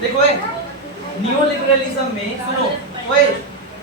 देखो new liberalism में सुनो, ओए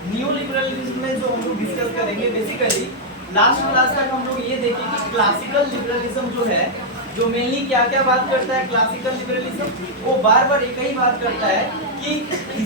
न्यू लिबरलिज्म में जो हम लोग डिस्कस करेंगे बेसिकली लास्ट क्लास तक हम लोग ये देखें कि क्लासिकल लिबरलिज्म जो है, जो मेनली क्या क्या बात करता है क्लासिकल लिबरलिज्म, वो बार बार एक ही बात करता है कि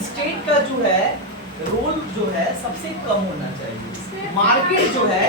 स्टेट का जो है रोल जो है सबसे कम होना चाहिए। मार्केट जो है,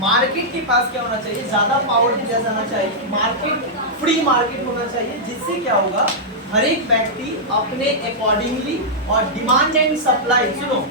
मार्केट के पास क्या होना चाहिए, ज्यादा पावर दिया जाना चाहिए। मार्केट फ्री मार्केट होना चाहिए, जिससे क्या होगा हर एक व्यक्ति अपने अकॉर्डिंगली और डिमांड एंड सप्लाई, सुनो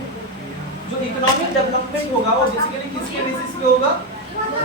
जो इकोनॉमिक डेवलपमेंट होगा वो बेसिकली किसके बेसिस पे होगा,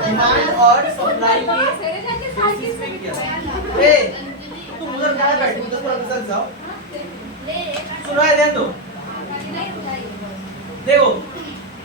डिमांड और सप्लाई के बेसिस पे किया। ए तुम उधर क्या बैठे उधर थोड़ा पीछे जाओ, सुनो है ध्यान दो। देखो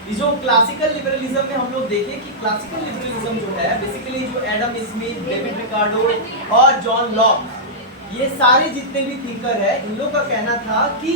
ये जो क्लासिकल लिबरलिज्म में हम लोग देखें कि क्लासिकल लिबरलिज्म जो है बेसिकली जो एडम स्मिथ, डेविड रिकार्डो और जॉन लॉक, ये सारे जितने भी थिंकर है इन लोगों का कहना था कि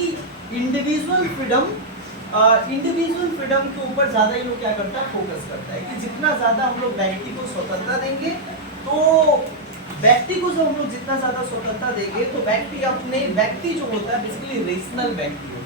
इंडिविजुअल फ्रीडम के ऊपर ज्यादा ये लोग क्या करता है, फोकस करता है कि जितना ज्यादा हम लोग व्यक्ति को स्वतंत्रता देंगे, तो व्यक्ति को जो हम लोग जितना ज्यादा स्वतंत्रता देंगे तो व्यक्ति जो होता है बेसिकली रेशनल व्यक्ति होता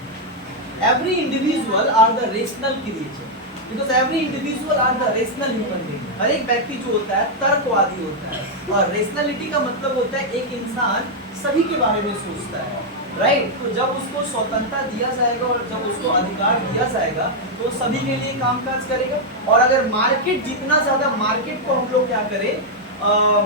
है। Every individual are the rational creature, because every individual are the rational human being. हर एक व्यक्ति जो होता है तर्कवादी होता है, और रेशनलिटी का मतलब होता है एक इंसान सभी के बारे में सोचता है, राइट। तो जब उसको स्वतंत्रता दिया जाएगा और जब उसको अधिकार दिया जाएगा तो सभी के लिए कामकाज करेगा। और अगर मार्केट जितना ज्यादा, मार्केट को हम लोग क्या करें,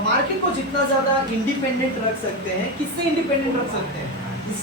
मार्केट को जितना ज्यादा इंडिपेंडेंट रख सकते हैं, किससे इंडिपेंडेंट रख सकते हैं,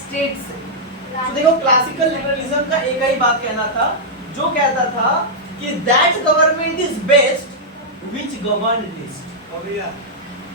स्टेट से। तो देखो क्लासिकल लिबरलिज्म का एक ही बात कहना था, जो कहता था कि that government is best which govern list.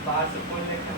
बाहर से फोन लेकर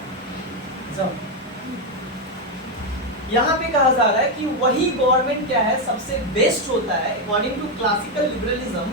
यहाँ पे कहा जा रहा है कि वही गवर्नमेंट क्या है, सबसे बेस्ट होता है according to classical liberalism.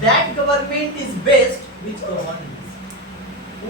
That government is best which govern least.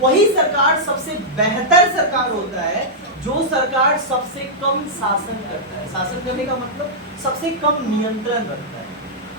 वही सरकार सबसे बेहतर सरकार होता है जो सरकार सबसे कम शासन करता है। शासन करने का मतलब सबसे कम नियंत्रण रखता है।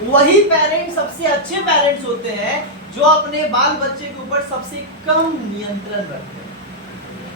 वही पेरेंट्स सबसे अच्छे पेरेंट्स होते हैं जो अपने बाल बच्चे के ऊपर सबसे कम नियंत्रण रखते हैं।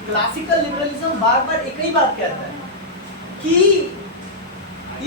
क्लासिकल लिबरलिज्म बार बार एक ही बात कहता है कि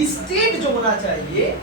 स्टेट जो होना चाहिए,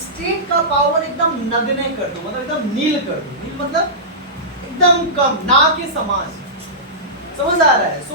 स्टेट का पावर एकदम नगण्य कर दो, मतलब एकदम नील कर दो। नील मतलब एकदम कम, ना के समान। समझ आ रहा है? So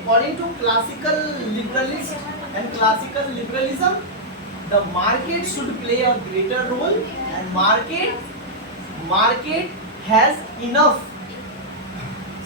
according to classical liberalist and classical liberalism, the market should play a greater role and market has enough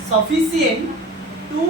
sufficient to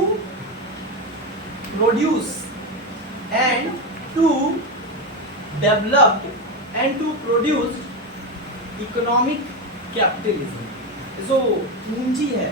produce and to develop and to produce economic capitalism। जो पूंजी है,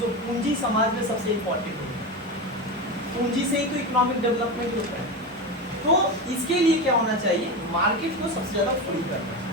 जो पूंजी समाज में सबसे इंपॉर्टेंट होता है, पूंजी से ही तो इकोनॉमिक डेवलपमेंट होता है। तो इसके लिए क्या होना चाहिए, मार्केट को सबसे ज्यादा फ्री करना है।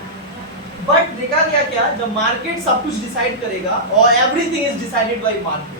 बट देखा गया क्या, जब मार्केट सब कुछ डिसाइड करेगा और everything is decided by market,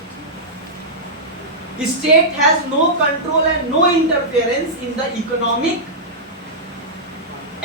state has no control and no interference in the economic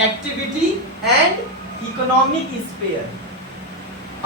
activity and economic sphere।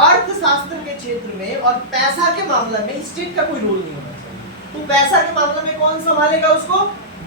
अर्थशास्त्र के क्षेत्र में और पैसा के मामले में स्टेट का कोई रोल नहीं होना चाहिए। तो पैसा के मामले में कौन संभालेगा उसको,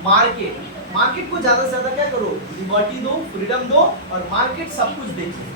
मार्केट। मार्केट को ज्यादा से ज्यादा क्या करो, लिबर्टी दो, फ्रीडम दो, और मार्केट सब कुछ देखेगा।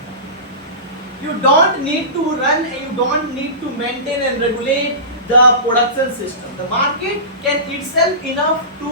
You don't need to run and you don't need to maintain and regulate the production system। The market can itself enough to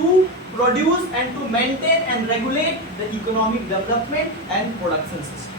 produce and to maintain and regulate the economic development and production system।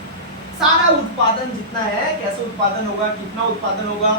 सारा उत्पादन जितना है, कैसे उत्पादन होगा, कितना उत्पादन होगा,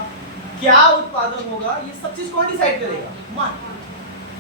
क्या उत्पादन होगा, ये सब चीज कौन डिसाइड करेगा, market.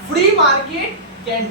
Free market can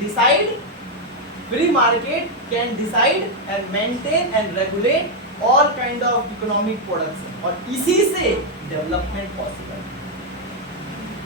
decide and maintain and regulate all kind of economic production, और इसी से development possible.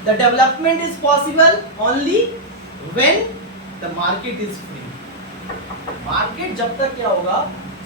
The development is possible only when the market is free। Market जब तक क्या होगा,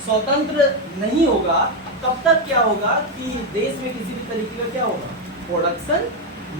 स्वतंत्र नहीं होगा, तब तक क्या होगा कि देश में किसी भी तरीके का क्या होगा, प्रोडक्शन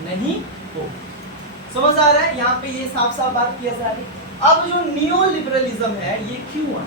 नहीं होगा। समझ आ रहा है? यहाँ पे ये साफ साफ बात किया जा रही है। अब जो नियो लिबरलिज्म है ये क्यों है,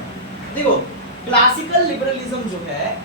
देखो क्लासिकल लिबरलिज्म जो है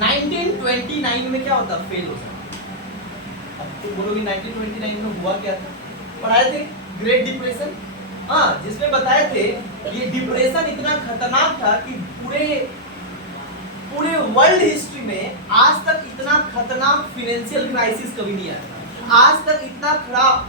1929 में क्या होता है, फेल हो जाता है। तो बोलोगे 1929 में हुआ क्या था? पढ़ाए थे ग्रेट डिप्रेशन। हाँ, जिसमें बताए थे ये डिप्रेशन इतना खतरनाक था कि पूरे वर्ल्ड हिस्ट्री में आज तक इतना खतरनाक फाइनेंशियल क्राइसिस कभी नहीं आया था। आज तक इतना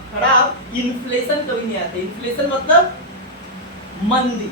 खराब इन्फ्लेशन कभी नहीं आया था। इन्फ्लेशन मतलब मंदी,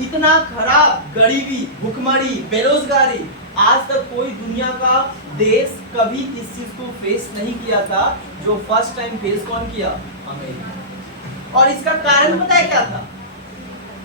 इतना खराब गरीबी, भुखमरी, बेरोजगारी आज तक कोई दुनिया का देश कभी इस चीज को फेस नहीं किया था। जो फर्स्ट टाइम फेस कौन किया? अमेरिका। और इसका कारण पता है क्या था?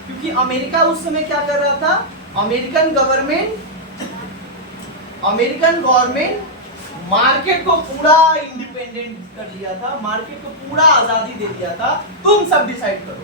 क्योंकि अमेरिका उस समय क्या कर रहा था? अमेरिकन गवर्नमेंट मार्केट को पूरा इंडिपेंडेंट कर दिया था, मार्केट को पूरा आजादी दे दिया था, तुम सब डिसाइड करो।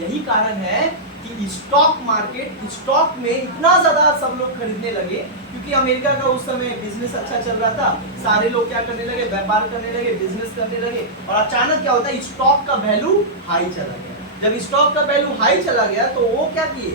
यही कारण है कि स्टॉक में इतना ज्यादा सब लोग खरीदने लगे, क्योंकि अमेरिका का उस समय बिजनेस अच्छा चल रहा था। सारे लोग क्या करने लगे? व्यापार करने लगे, बिजनेस करने लगे। और अचानक क्या होता है? स्टॉक का वैल्यू हाई चला गया। जब स्टॉक का वैल्यू हाई चला गया तो वो क्या किए?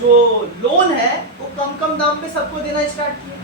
जो लोन है वो कम दाम पे सबको देना स्टार्ट किए।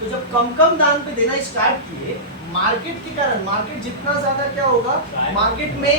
तो जब कम दाम पे देना स्टार्ट किए, मार्केट के कारण, मार्केट जितना ज्यादा क्या होगा? मार्केट में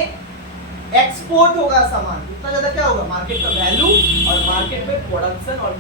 एक्सपोर्ट होगा सामान, उतना ज्यादा क्या होगा? मार्केट का वैल्यू, और मार्केट में प्रोडक्शन और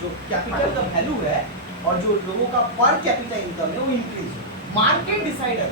जो कैपिटल का वैल्यू है और जो लोगों का पर कैपिटा इनकम है वो इंक्रीज। मार्केट डिसाइड है।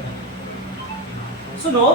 सुनो,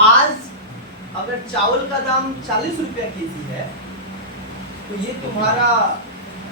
आज अगर चावल का दाम 40 रुपया केजी है तो ये तुम्हारा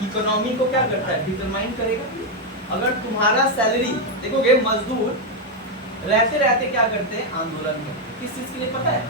इकोनॉमी को क्या करता है? डिटरमाइन करेगा। अगर तुम्हारा सैलरी देखोगे, मजदूर रहते रहते क्या करते हैं? आंदोलन करते हैं। किस चीज के लिए पता है?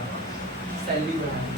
सैलरी बढ़ाने।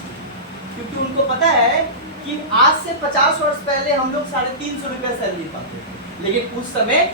क्योंकि उनको पता है कि आज से 50 वर्ष पहले हम लोग 350 रुपया सैलरी पाते थे, लेकिन उस समय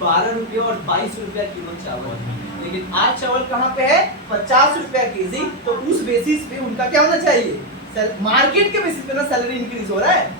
12 रुपये और 22 रुपया कीमत चावल थी। लेकिन आज चावल कहाँ पे है? 50 रुपया केजी। तो उस बेसिस पे उनका क्या होना चाहिए? मार्केट के बेसिस पे ना सैलरी इंक्रीज हो रहा है।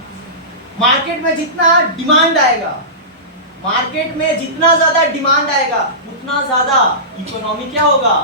मार्केट में जितना डिमांड आएगा, मार्केट में जितना ज्यादा डिमांड आएगा उतना ज्यादा इकोनॉमी क्या होगा?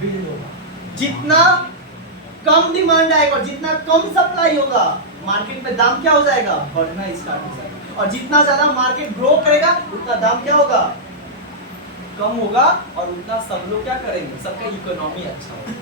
बिल्ड होगा। जितना कम डिमांड आएगा और जितना कम सप्लाई होगा, मार्केट में दाम क्या हो जाएगा? बढ़ना स्टार्ट हो जाएगा। और जितना ज्यादा मार्केट ग्रो करेगा उतना दाम क्या होगा? कम होगा। और उतना सब लोग क्या करेंगे? सबका इकोनॉमी अच्छा होगा।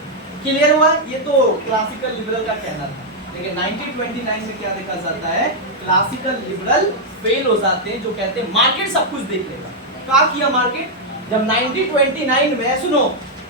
क्लियर हुआ? ये तो क्लासिकल लिबरल का कहना था। लेकिन 1929 में क्या देखा जाता है? क्लासिकल लिबरल फेल हो जाते हैं, जो कहते हैं मार्केट सब कुछ देख लेगा। क्या किया मार्केट? जब 1929 में, सुनो,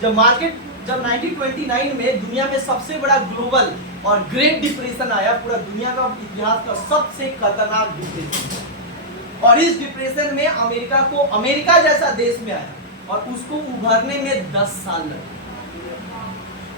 जब 1929 में दुनिया में सबसे बड़ा ग्लोबल और ग्रेट डिप्रेशन आया, पूरा दुनिया का इतिहास का सबसे खतरनाक डिप्रेशन। और इस डिप्रेशन में अमेरिका जैसा देश में आया और उसको उभरने में 10 साल लगे।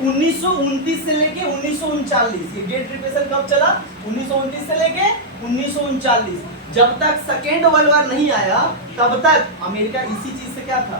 1929 से लेके 1939, ये ग्रेट डिप्रेशन कब चला? 1929 से लेके 1939। जब तक सेकेंड वर्ल्ड वॉर नहीं आया तब तक अमेरिका इसी चीज से क्या था?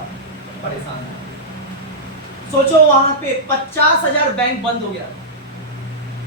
परेशान था। सोचो, वहां पे 50,000 बैंक बंद हो गया।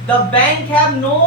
The bank have no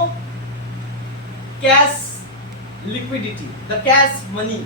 cash liquidity, the cash money,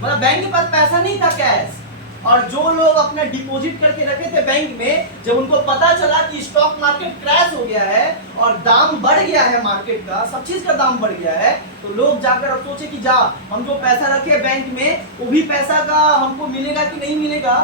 मतलब बैंक के पास पैसा नहीं था कैश। और जो लोग अपना डिपॉजिट करके रखे थे बैंक में, जब उनको पता चला कि स्टॉक मार्केट क्रैश हो गया है और दाम बढ़ गया है, मार्केट का सब चीज का दाम बढ़ गया है, तो लोग जाकर अब सोचे कि जा, हम जो पैसा रखे बैंक में वो भी पैसा का हमको मिलेगा कि नहीं मिलेगा,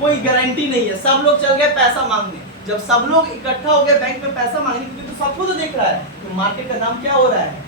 कोई गारंटी नहीं है। सब लोग चल गए पैसा मांगने। जब सब लोग इकट्ठा हो गए बैंक में पैसा मांगने, क्योंकि तो सबको तो देख रहा है तो मार्केट का दाम क्या हो रहा है?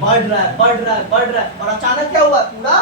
बढ़ रहा है, बढ़ रहा है, बढ़ रहा है। और अचानक क्या हुआ? पूरा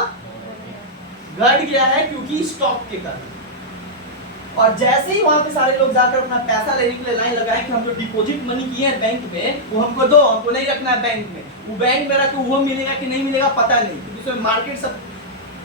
घट गया है, क्योंकि स्टॉक के कारण। और जैसे ही वहां पे सारे लोग जाकर अपना पैसा लेने के लिए लाइन लगाए कि हम जो डिपॉजिट मनी किए हैं बैंक में वो हमको दो, हमको नहीं रखना है बैंक में, वो बैंक में रखो, वो मिलेगा कि नहीं मिलेगा पता नहीं, क्योंकि उसमें मार्केट सब।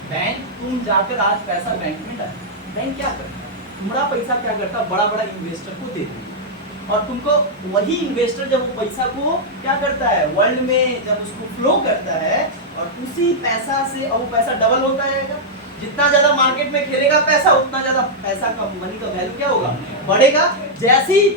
बैंक, तुम जाकर आज पैसा बैंक में डाल, बैंक क्या करता है? तुम्हारा पैसा क्या करता है? बड़ा बड़ा इन्वेस्टर को दे देता है। और तुमको वही इन्वेस्टर जब वो पैसा को क्या करता है? वर्ल्ड में जब उसको फ्लो करता है और उसी पैसा से वो पैसा डबल होता रहेगा। जितना ज्यादा मार्केट में खेलेगा पैसा, उतना ज्यादा पैसा का, मनी का वैल्यू क्या होगा? बढ़ेगा। जैसे ही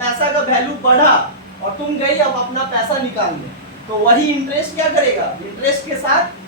पैसा का वैल्यू बढ़ा और तुम गई अब अपना पैसा निकालने, तो वही इंटरेस्ट क्या करेगा? इंटरेस्ट के साथ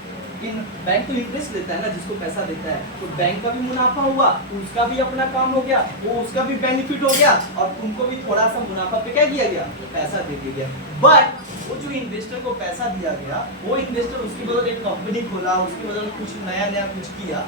बैंक तो इंटरेस्ट लेता है ना जिसको पैसा देता है, तो बैंक का भी मुनाफा हुआ, उसका भी अपना काम हो गया, वो उसका भी बेनिफिट हो गया, और तुमको भी थोड़ा सा मुनाफा पे क्या किया गया? पैसा दे दिया गया। बट वो जो इन्वेस्टर को पैसा दिया गया, वो इन्वेस्टर उसकी बदले एक कंपनी खोला, उसकी बदले कुछ नया कुछ किया,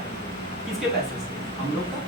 किसके पैसे से? हम लोग का।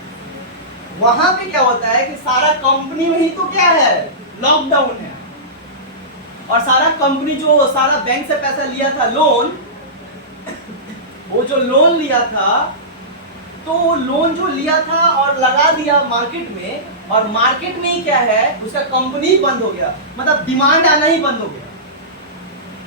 वहां पे क्या होता है कि सारा कंपनी में ही तो क्या है, लॉकडाउन है, और सारा कंपनी जो सारा बैंक से पैसा लिया था लोन, वो जो लोन लिया था, तो वो लोन जो लिया था और लगा दिया मार्केट में, और मार्केट में ही क्या है, उसका कंपनी बंद हो गया, मतलब डिमांड आना ही बंद हो गया,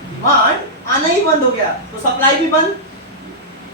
डिमांड आना ही बंद हो गया, तो सप्लाई भी बंद।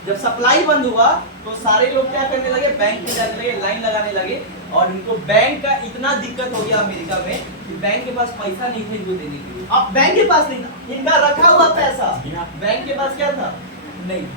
जब सप्लाई बंद हुआ तो सारे लोग क्या करने लगे, बैंक में जाने लगे, लाइन लगाने लगे, और उनको बैंक का इतना दिक्कत हो गया अमेरिका में कि बैंक के पास पैसा नहीं था इनको देने के लिए। अब बैंक के पास नहीं था, इनका रखा हुआ पैसा, बैंक के पास क्या था, नहीं,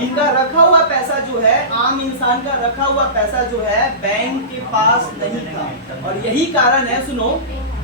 इनका रखा हुआ पैसा जो है, आम इंसान का रखा हुआ पैसा जो है, बैंक के पास नहीं था, और यही कारण है, सुनो,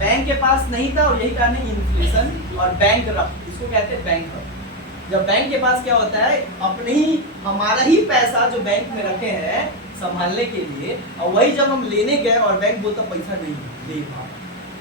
बैंक के पास नहीं था और यही कारण है इन्फ्लेशन और बैंक रफ्त, इसको कहते हैं बैंक रफ्त। जब बैंक के पास क्या होता है, अपने ही हमारा ही पैसा जो बैंक में रखे हैं संभालने के लिए, और वही जब हम लेने गए और बैंक बोलता पैसा नहीं दे पा रहा,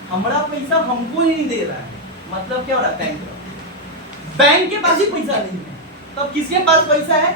हमारा पैसा हमको ही नहीं दे रहा है, मतलब क्या हो रहा है, बैंक रफ्त। बैंक के पास ही पैसा नहीं है, तब किसके पास पैसा है,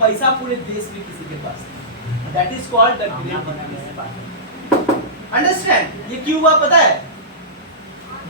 पैसा पूरे देश में किसी के पास नहीं। That is called the great. Understand? ये क्यों हुआ पता है?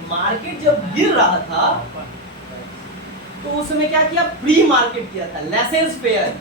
मार्केट जब गिर रहा था तो उस समय क्या किया, प्री मार्केट किया था, लेसेंस फेयर।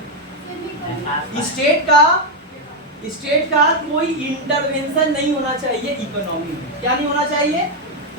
स्टेट का कोई इंटरवेंशन नहीं होना चाहिए इकोनॉमी में। क्या नहीं होना चाहिए?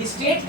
स्टेट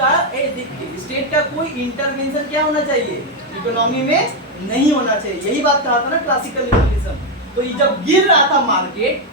का कोई इंटरवेंशन क्या होना चाहिए, इकोनॉमी में नहीं होना चाहिए। यही बात कहा था ना क्लासिकल लिबरलिज्म। तो ये जब गिर रहा था मार्केट,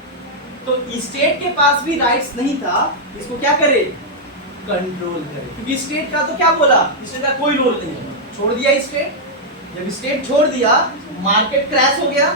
तो स्टेट के पास भी राइट्स नहीं था, इसको क्या करे, कंट्रोल करे, क्योंकि स्टेट का तो क्या बोला, स्टेट का कोई रोल नहीं है, छोड़ दिया स्टेट। जब स्टेट छोड़ दिया, मार्केट क्रैश हो गया,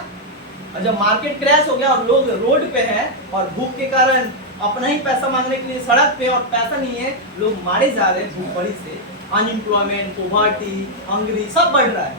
और जब मार्केट क्रैश हो गया और लोग रोड पे हैं और भूख के कारण अपना ही पैसा मांगने के लिए सड़क पे, और पैसा नहीं है, लोग मारे जा रहे हैं भूखमरी से, अनएम्प्लॉयमेंट, पॉवर्टी, हंगरी सब बढ़ रहा है,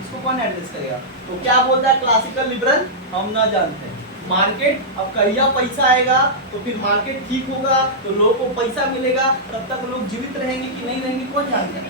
इसको कौन एड्रेस करेगा? तो क्या बोलता है क्लासिकल लिबरल, हम ना जानते हैं, मार्केट अब कहिया पैसा आएगा तो फिर मार्केट ठीक होगा, तो लोगों को पैसा मिलेगा, तब तक लोग जीवित रहेंगे कि नहीं रहेंगे, कौन जानता है?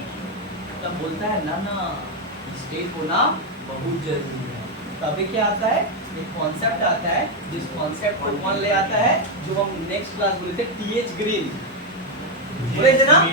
तब बोलता है ना, स्टेट होना बहुत जरूरी है। तभी क्या आता है, एक कॉन्सेप्ट आता है, जिस कॉन्सेप्ट को कौन ले आता है, जो हम नेक्स्ट क्लास बोले थे, टीएच ग्रीन, बोले थे ना,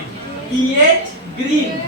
टीएच ग्रीन,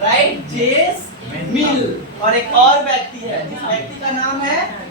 राइट, जेस मिल, और एक और व्यक्ति है, जिस व्यक्ति का नाम है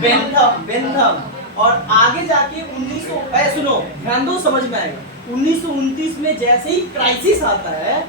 बेंथम। और आगे जाके 1900, सुनो ध्यान दो, समझ में आएगा, 1929 में जैसे ही क्राइसिस आता है,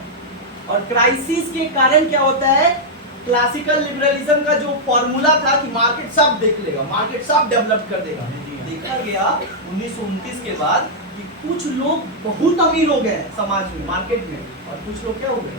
और क्राइसिस के कारण क्या होता है, क्लासिकल लिबरलिज्म का जो फॉर्मूला था कि मार्केट सब देख लेगा, मार्केट सब डेवलप कर देगा, देखा गया 1929 के बाद कि कुछ लोग बहुत अमीर हो गए समाज में, मार्केट में, और कुछ लोग क्या हो गए,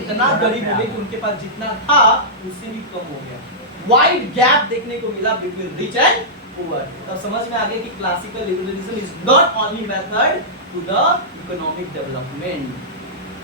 इतना गरीब हो गए कि उनके पास जितना था उससे भी कम हो गया। वाइड गैप देखने को मिला बिटवीन रिच एंड पुअर। तब समझ में आ गया कि classical liberalism is not only method to the economic development.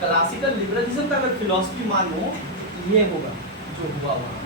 Classical liberalism का अगर फिलॉसफी मानो, ये होगा जो हुआ वहां।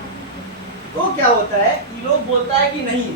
तो क्या होता है, ये लोग बोलता है कि नहीं,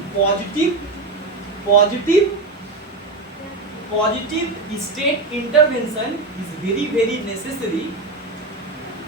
positive state intervention is very very necessary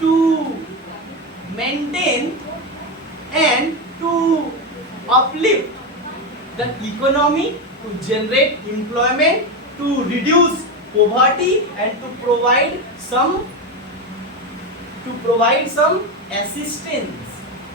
to maintain and to uplift the economy, to generate employment, to reduce poverty, and to provide some assistance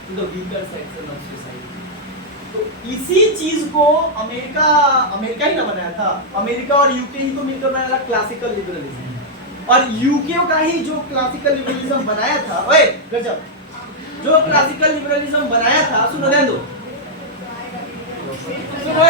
to the weaker section of society. तो इसी चीज को America ही ना बनाया था, America और UK ही तो मिलकर बनाया था क्लासिकल लिबरलिज्म। और यूके का ही जो क्लासिकल लिबरलिज्म बनाया था, ओए गजब, जो क्लासिकल लिबरलिज्म बनाया था, सुनो ध्यान दो, सुनो,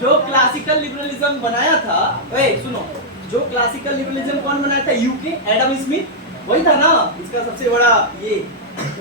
जो क्लासिकल लिबरलिज्म बनाया था, सुनो, जो क्लासिकल लिबरलिज्म कौन बनाया था, यूके, एडम स्मिथ, वही था ना, इसका सबसे बड़ा ये,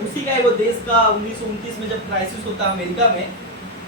उसी का वो देश का 1929 में जब क्राइसिस होता है अमेरिका में,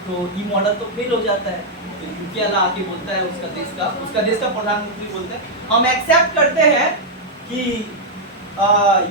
तो ये मॉडल तो फेल हो जाता है, तो यूके वाला आके बोलता है, उसका देश का प्रधानमंत्री बोलता है, हम एक्सेप्ट करते हैं कि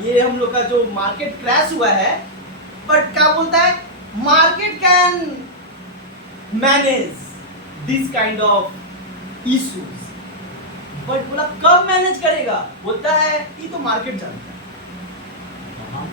ये हम लोग का जो मार्केट क्रैश हुआ है, बट क्या बोलता है, market can manage this kind of issues. But बोला कब मैनेज करेगा, बोलता है ये तो मार्केट जानता है।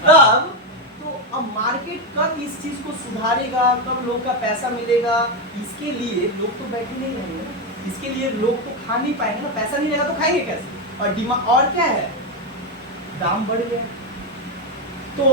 तब तो अब मार्केट कब इस चीज को सुधारेगा, कब लोग का पैसा मिलेगा, इसके लिए लोग तो बैठे नहीं रहेंगे ना, इसके लिए लोग तो खा नहीं पाएंगे ना, पैसा नहीं रहेगा तो खाएंगे कैसे? और डिमांड और क्या है, दाम बढ़ गए। तो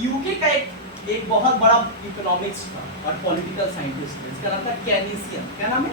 यूके का एक बहुत बड़ा इकोनॉमिक्स था और पॉलिटिकल साइंटिस्ट, इसका नाम था केनीसियन। क्या नाम है?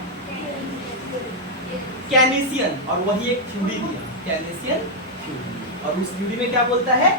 केनीसियन। और वही एक थ्योरी दिया, केनीसियन थ्योरी। और उस थ्योरी में क्या बोलता है,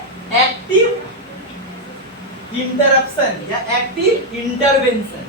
एक्टिव इंटरप्शन या एक्टिव इंटरवेंशन।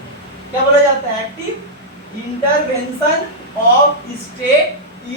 क्या बोला जाता है? Active intervention of state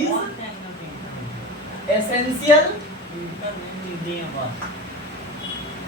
is essential.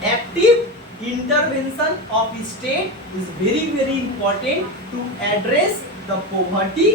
Active intervention of state is very important to address the poverty,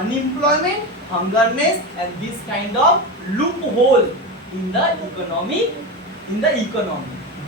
unemployment, hungerness and this kind of loophole in the economy.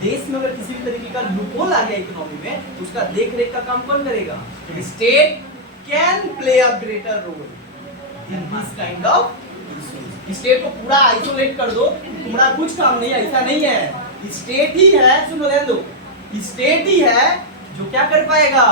देश में अगर किसी भी तरीके का लूपहोल आ गया इकोनॉमी में, तो उसका देख रेख का काम कौन करेगा? State can play a greater role in this kind of issues. State को पूरा आइसोलेट कर दो, तुम्हारा कुछ काम नहीं है, ऐसा नहीं है। स्टेट ही है, सुनो रहने दो, स्टेट ही है जो क्या कर पाएगा,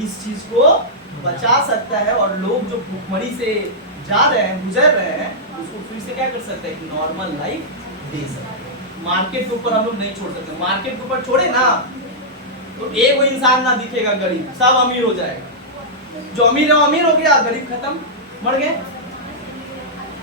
इस चीज को बचा सकता है और लोग जो भूखमरी से जा रहे हैं, गुजर रहे हैं, उसको फिर से क्या कर सकते हैं, नॉर्मल लाइफ दे सकते हैं। मार्केट के ऊपर हम लोग नहीं छोड़ सकते। मार्केट के ऊपर छोड़े ना तो एक कोई इंसान ना दिखेगा गरीब, सब अमीर हो जाएगा। जो अमीर है अमीर हो गया, गरीब खत्म, मर गए।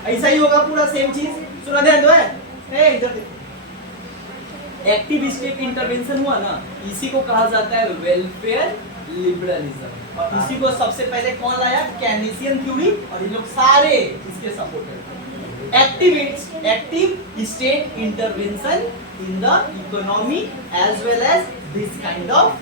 ऐसा ही होगा पूरा सेम चीज। सुना ध्यान दो है, इधर देखो, एक्टिव स्टेट इंटरवेंशन हुआ ना, इसी को कहा जाता है वेलफेयर लिबरलिज्म। और इसी को सबसे पहले कौन लाया? Keynesian theory. और ये लोग सारे इसके सपोर्टर थे। Active state intervention in the economy as well as this kind of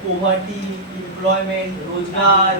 poverty, employment, रोजगार,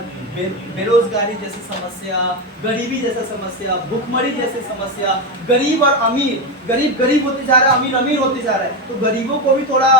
बेरोजगारी जैसी समस्या, गरीबी जैसा समस्या, भूखमरी जैसी समस्या, गरीब और अमीर, गरीब गरीब होते जा रहा है, अमीर अमीर होते जा रहा है, तो गरीबों को भी थोड़ा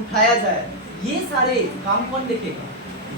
उठाया जाए। ये सारे काम कौन देखेगा?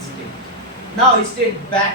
State. Now state back,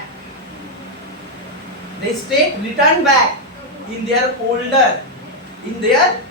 the state return back in their older, in their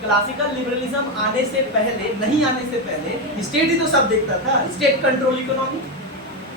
classical liberalism आने से पहले, नहीं आने से पहले स्टेट ही तो सब देखता था, स्टेट कंट्रोल इकोनॉमी।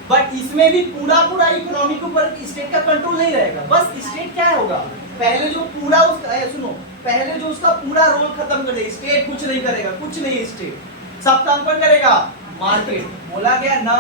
बट इसमें भी पूरा इकोनॉमी के ऊपर स्टेट का कंट्रोल नहीं रहेगा। बस स्टेट क्या होगा, पहले जो पूरा उसका, सुनो, पहले जो उसका पूरा रोल खत्म कर दे, स्टेट कुछ नहीं करेगा, कुछ नहीं, स्टेट सब काम कौन करेगा? मार्केट। बोला गया ना,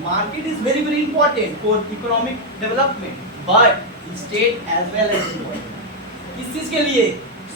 market is very important for economic development, but state as well as important. किस चीज के लिए?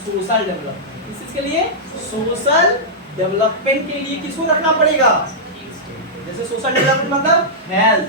Social development. किस चीज के लिए? सोशल डेवलपमेंट के लिए किसको रखना पड़ेगा? जैसे सोशल डेवलपमेंट मतलब हेल्थ,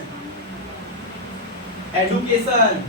एजुकेशन,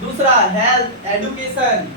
दूसरा हेल्थ, एजुकेशन,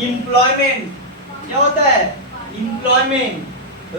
एम्प्लॉयमेंट। क्या होता है? एम्प्लॉयमेंट,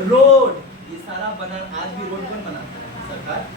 रोड, ये सारा बना। आज भी रोड कौन बनाता है? सरकार।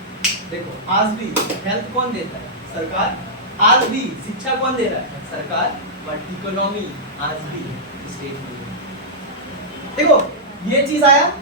देखो, आज भी हेल्थ कौन देता है? सरकार। आज भी शिक्षा कौन दे रहा है? सरकार। बट इकोनॉमी आज भी स्टेट में। देखो, ये चीज आया,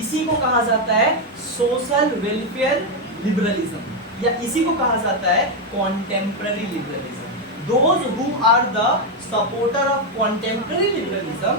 इसी को कहा जाता है सोशल वेलफेयर लिबरलिज्म, या इसी को कहा जाता है contemporary liberalism. Those who are the supporter of contemporary liberalism,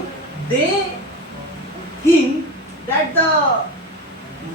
they think that the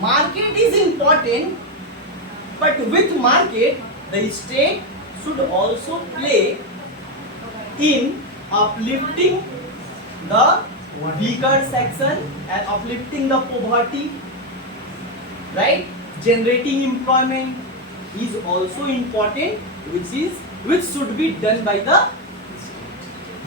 market is important, but with market the state should also play in uplifting the weaker section and uplifting the poverty, right? Generating employment is also important, which should be done by the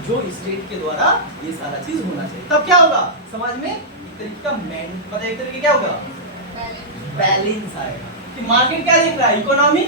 जो state के द्वारा ये सारा चीज होना चाहिए। तब क्या होगा समाज में? एक तरीके का मतलब एक तरीके क्या होगा? बैलेंस आएगा कि मार्केट क्या देख रहा है? Economy,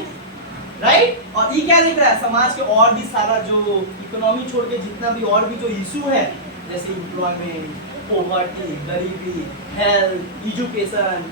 right? और ये क्या देख रहा है? समाज के और भी सारा जो इकोनॉमी छोड़ के जितना भी और भी जो इशू है, जैसे एम्प्लॉयमेंट, पोवर्टी, गरीबी, हेल्थ, एजुकेशन,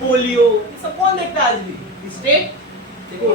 पोलियो, ये सब कौन देखता है आज भी? स्टेट। देखो,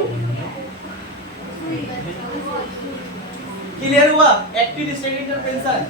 क्लियर हुआ? Active state intervention.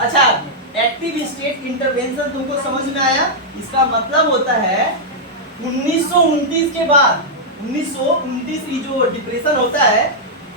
अच्छा, एक्टिव स्टेट इंटरवेंशन तुमको समझ में आया? इसका मतलब होता है 1929 के बाद, 1929 की जो डिप्रेशन होता है,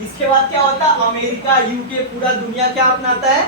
इसके बाद क्या होता है? अमेरिका, यूके, पूरा दुनिया क्या अपनाता है?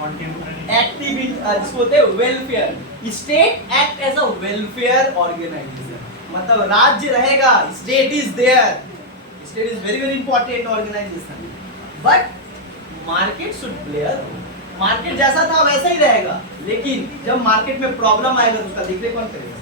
कॉन्टेम्पररी एक्टिव जिसको बोलते हैं welfare. State act as a welfare organisation, मतलब राज्य रहेगा, state is there, state is very very important organisation, but market should play a role. Market जैसा था वैसा ही रहेगा, लेकिन जब मार्केट में प्रॉब्लम आएगा तो उसका देखरेख कौन करेगा?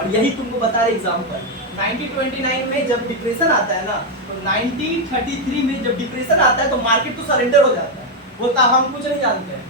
और यही तुमको बता रहे एग्जांपल, 1929 में जब डिप्रेशन आता है ना, तो 1933 में जब डिप्रेशन आता है तो मार्केट तो सरेंडर हो जाता है, बोलता हम कुछ नहीं जानते हैं,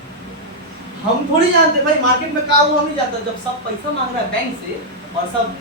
हम थोड़ी जानते भाई मार्केट में क्या हुआ हम नहीं जानते। जब सब पैसा मांग रहा है बैंक से और सब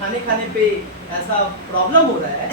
खाने खाने पे ऐसा प्रॉब्लम हो रहा है,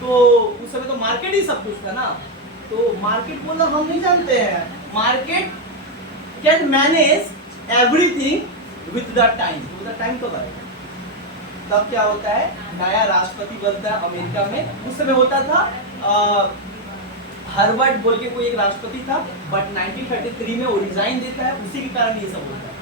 तो उस समय तो मार्केट ही सब कुछ था ना, तो मार्केट बोला हम नहीं जानते हैं, market can manage everything with the time. तो द टाइम कब आएगा? तब क्या होता है, नया राष्ट्रपति बनता है अमेरिका में। उस समय होता था हार्वर्ड बोल के कोई एक राष्ट्रपति था, बट 1933 में वो रिजाइन देता है, उसी के कारण ये सब होता है।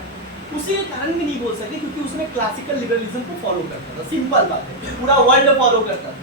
उसी के कारण भी नहीं बोल सकते क्योंकि उसमें क्लासिकल लिबरलिज्म को फॉलो करता था, सिंपल बात है, पूरा वर्ल्ड फॉलो करता था।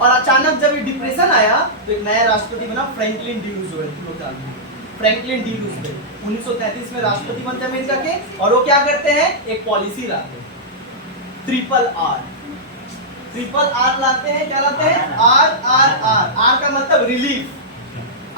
और अचानक जब ये डिप्रेशन आया तो एक नया राष्ट्रपति बना, Franklin D Roosevelt. Franklin D Roosevelt 1933 में राष्ट्रपति बनते हैं अमेरिका के, और वो क्या करते हैं, एक पॉलिसी लाते हैं, ट्रिपल आर। ट्रिपल आर लाते हैं, क्या लाते हैं? Are are are. आर का मतलब रिलीफ,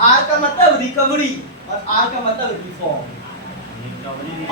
आर का मतलब रिकवरी, और आर का मतलब रिफॉर्म।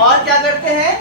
और क्या करते हैं,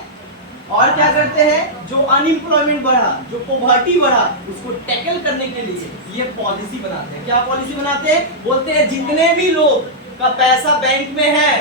और क्या करते हैं, जो अनएम्प्लॉयमेंट बढ़ा, जो पॉवर्टी बढ़ा, उसको टैकल करने के लिए ये पॉलिसी बनाते हैं। क्या पॉलिसी बनाते हैं? बोलते हैं जितने भी लोग का पैसा बैंक में है,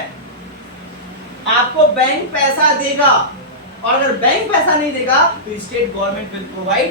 आपको बैंक पैसा देगा, और अगर बैंक पैसा नहीं देगा तो state government will provide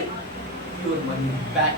your money back.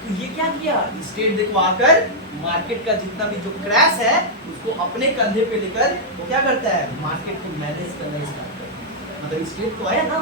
तो ये क्या किया, स्टेट देखो आकर मार्केट का जितना भी जो क्रैश है उसको अपने कंधे पे लेकर वो क्या करता है, मार्केट को मैनेज करना स्टार्ट करता है। मतलब स्टेट तो आया ना,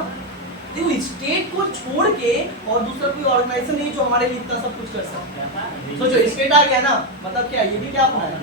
देखो स्टेट को छोड़ के और दूसरा कोई ऑर्गेनाइजेशन नहीं जो हमारे लिए इतना सब कुछ कर सकता है। सोचो स्टेट आ गया ना, मतलब क्या, ये भी क्या अपना है,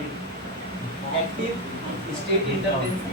active state intervention,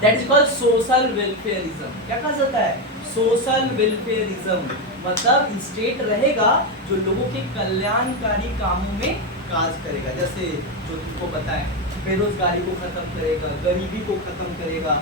that is called social welfarism. क्या कहा जाता है, सोशल वेलफेयरिज्म, मतलब स्टेट रहेगा जो लोगों के कल्याणकारी कामों में काज करेगा। जैसे जो तुमको बताएं, बेरोजगारी को खत्म करेगा, गरीबी को खत्म करेगा,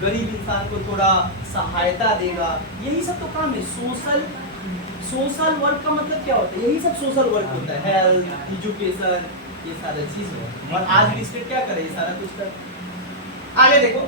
गरीब इंसान को थोड़ा सहायता देगा, यही सब तो काम है। सोशल वर्क का मतलब क्या होता है, यही सब सोशल वर्क होता है, हेल्थ, एजुकेशन, ये सारी चीज है। और आज भी स्टेट क्या करे, ये सारा कुछ कर। आगे देखो,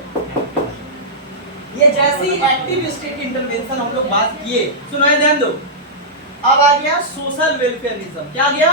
ये जैसी एक्टिव स्टेट इंटरवेंशन हम लोग बात किए, सुनो ध्यान दो, अब आ गया सोशल वेलफेयरिज्म। क्या आ गया,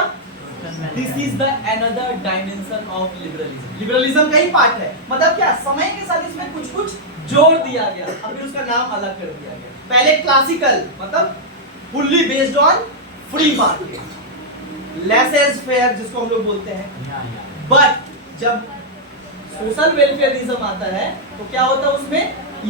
this is the another dimension of liberalism. Liberalism का ही पार्ट है, मतलब क्या, समय के साथ इसमें कुछ कुछ जोड़ दिया गया, अभी उसका नाम अलग कर दिया गया। पहले क्लासिकल, मतलब fully based on free market, less is fair जिसको हम लोग बोलते हैं। बट जब सोशल वेलफेयरिज्म आता है तो क्या होता है, उसमें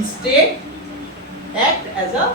state act as a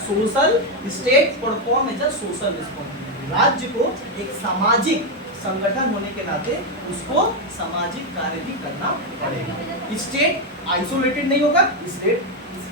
social, state perform as a social responsibility. राज्य को एक सामाजिक संगठन होने के नाते उसको सामाजिक कार्य भी करना पड़ेगा। स्टेट आइसोलेटेड नहीं होगा, स्टेट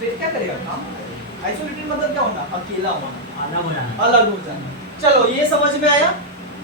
क्या करेगा, काम करेगा। आइसोलेटेड मतलब क्या होना, अकेला होना, अलग हो जाना। चलो ये समझ में आया।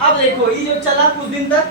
अब देखो ये जो चला कुछ दिन तक,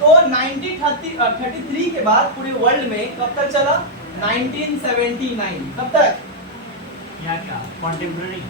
तो 1933 के बाद पूरे वर्ल्ड में कब तक चला, 1979, कब तक, क्या contemporary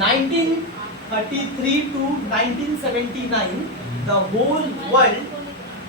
1933 to 1979 the whole world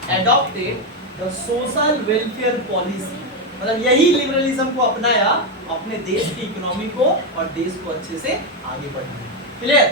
adopted the social welfare policy। मतलब यही लिबरलिज्म को अपनाया अपने देश की इकोनॉमी को और देश को अच्छे से आगे बढ़ाने। क्लियर,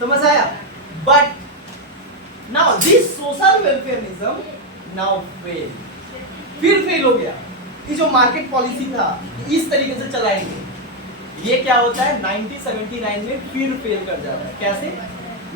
समझ आया। But now this social welfarism now fail, फिर फेल हो गया। ये जो मार्केट पॉलिसी था इस तरीके से चलाएंगे, ये क्या होता है 1979 में फिर फेल कर जाता है। कैसे,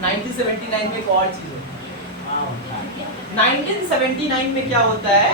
1979 में एक और चीज होती है। 1979 में क्या होता है,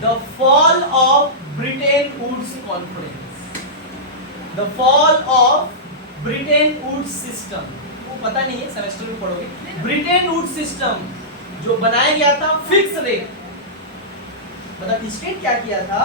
the fall of Bretton Woods conference, the fall of Bretton Woods system, वो पता नहीं है, सेमेस्टर में पढ़ोगे। ब्रिटेन वुड्स सिस्टम जो बनाया गया था फिक्स रेट, मतलब स्टेट क्या किया था,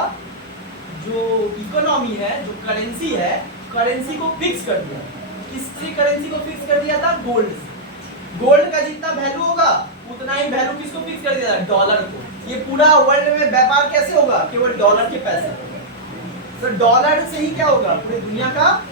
जो इकोनॉमी है, जो करेंसी है, करेंसी को फिक्स कर दिया। किससे करेंसी को फिक्स कर दिया था, गोल्ड से। गोल्ड का जितना वैल्यू होगा उतना ही वैल्यू किसको फिक्स कर दिया था, डॉलर को। ये पूरा वर्ल्ड में व्यापार कैसे होगा? केवल डॉलर के पैसे। तो डॉलर से ही क्या होगा पूरी दुनिया का?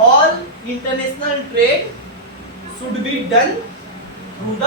All international trade should be done through the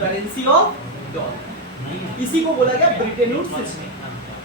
currency of dollar. इसी को बोला गया ब्रिटेन वुड्स सिस्टम।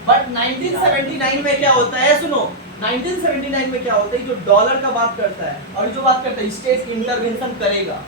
बट 1979 में क्या होता है? सुनो, 1979 में क्या होता है? जो डॉलर का बात करता है और जो बात करता है स्टेट इंटरवेंशन करेगा,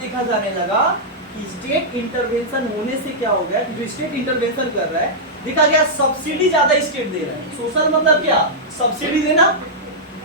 देखा जाने लगा कि स्टेट इंटरवेंशन होने से क्या हो गया कि जो स्टेट इंटरवेंशन कर रहा है, देखा गया सब्सिडी ज्यादा स्टेट दे रहा है। सोशल मतलब क्या? सब्सिडी देना।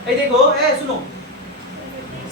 ए देखो, ए सुनो,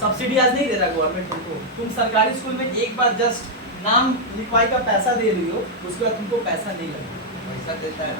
सब्सिडी आज नहीं दे रहा गवर्नमेंट तुमको। तुम सरकारी स्कूल में एक बार जस्ट नाम लिखवाई का पैसा दे रही हो, उसके बाद तुमको पैसा नहीं लगेगा, पैसा देता है।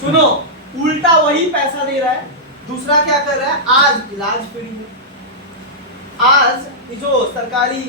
सुनो, उल्टा वही पैसा दे रहा है। दूसरा क्या कर रहा है? आज इलाज फ्री है। आज जो सरकारी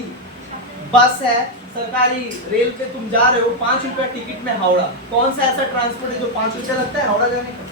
बस है, सरकारी रेल पे तुम जा रहे हो, 5 रुपया टिकट में हावड़ा। कौन सा ऐसा ट्रांसपोर्ट है जो 5 रुपया लगता है हावड़ा जाने का?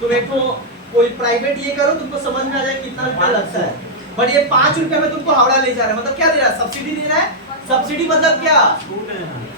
तुम एक तो कोई प्राइवेट ये करो, तुमको समझ में आ जाए कितना रुपया लगता है। बट ये 5 रुपया में तुमको हावड़ा ले जा रहा है, मतलब क्या दे रहा है? सब्सिडी दे रहा है। सब्सिडी मतलब क्या?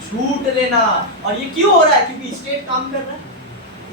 छूट लेना। और ये क्यों हो रहा है? क्योंकि स्टेट काम कर रहा है।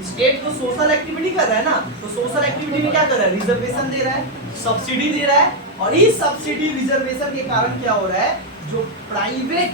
स्टेट तो सोशल एक्टिविटी कर रहा है ना, तो सोशल एक्टिविटी में क्या कर रहा है? रिजर्वेशन दे रहा है, सब्सिडी दे रहा है। और इस सब्सिडी रिजर्वेशन के कारण क्या हो रहा है? जो प्राइवेट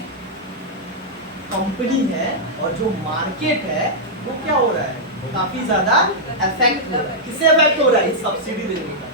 कंपनी है और जो मार्केट है, वो क्या हो रहा है? काफी ज्यादा अफेक्ट हो रहा है। किससे अफेक्ट हो रहा है? सब्सिडी देने का।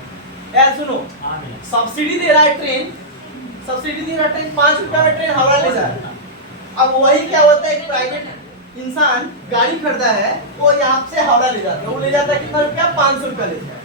यार सुनो, सब्सिडी दे रहा है ट्रेन, सब्सिडी दे रहा है ट्रेन, 5 रुपया में ट्रेन हावड़ा ले जा रहा है। अब वही क्या होता है? एक प्राइवेट इंसान गाड़ी खरीदा है, वो यहाँ से हावड़ा ले जाता है। वो ले जाता है कितना रुपया? 500 रुपया ले जाता है।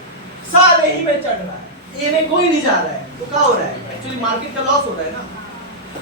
सारे ही में चढ़ रहा है, ए में कोई नहीं जा रहा है। तो क्या हो रहा है? एक्चुअली मार्केट का लॉस हो रहा है ना,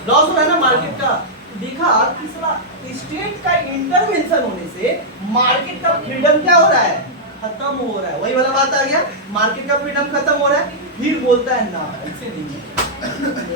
लॉस हो रहा है ना मार्केट का। देखा, तीसरा स्टेट का इंटरवेंशन होने से मार्केट का फ्रीडम क्या हो रहा है? खत्म हो रहा है। वही वाला बात आ गया, मार्केट का फ्रीडम खत्म हो रहा है। फिर बोलता है ना, ऐसे नहीं,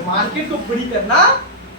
मार्केट को फ्री करना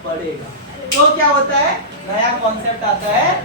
पड़ेगा। तो क्या होता है? नया कॉन्सेप्ट आता है,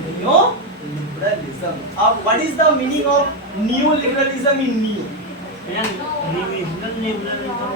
नियो लिबरलिज्म। अब what is the meaning of neo liberalism in neo?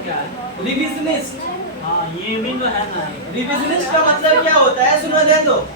क्या है? रिविजनिस्ट। हाँ, ये भी तो है ना। रिविजनिस्ट का मतलब क्या होता है? सुनो ध्यान दो,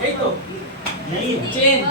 एक तो नहीं, चेंज।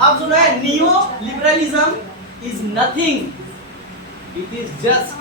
आप सुना है, neo liberalism is nothing, it is just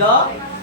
the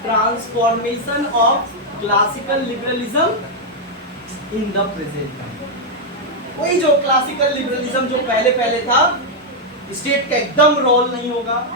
transformation of classical liberalism in the present time. वही जो क्लासिकल लिबरलिज्म जो पहले था, स्टेट का एकदम रोल नहीं होगा,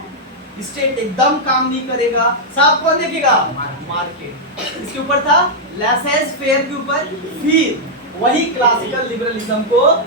स्टेट एकदम काम नहीं करेगा, साफ कौन देखेगा? मार्केट। इसके ऊपर था लेसेस फेयर के ऊपर। फिर वही क्लासिकल लिबरलिज्म को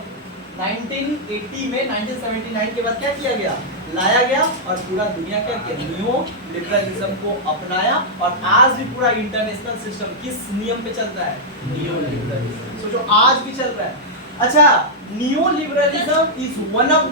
1980 में 1979 के बाद क्या किया गया? लाया गया और पूरा दुनिया क्या किया? नियो लिबरलिज्म को अपनाया। और आज भी पूरा इंटरनेशनल सिस्टम किस नियम पे चल रहा है? Neo liberalism. सो जो आज भी चल रहा है। अच्छा, neo liberalism is one of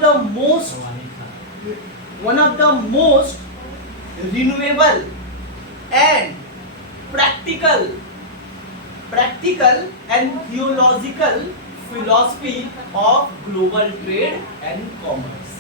the most renewable and practical and theological philosophy of global trade and commerce।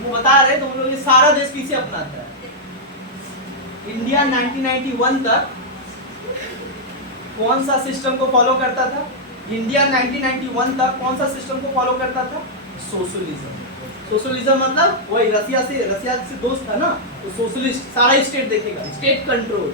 वो बता रहे तुम लोग, ये सारा देश किसे अपनाता है? इंडिया 1991 तक कौन सा सिस्टम को फॉलो करता था? इंडिया 1991 तक कौन सा सिस्टम को फॉलो करता था? सोशलिज्म। सोशलिज्म मतलब वही रसिया से दोस्त था ना, तो सोशलिस्ट सारा स्टेट देखेगा, स्टेट कंट्रोल।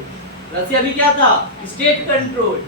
रसिया भी क्या था? State control.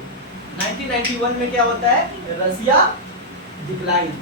1991 में क्या होता है? रसिया decline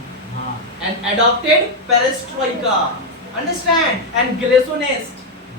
and adopted perestroika, understand, and glasnost,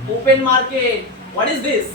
open market. What is this?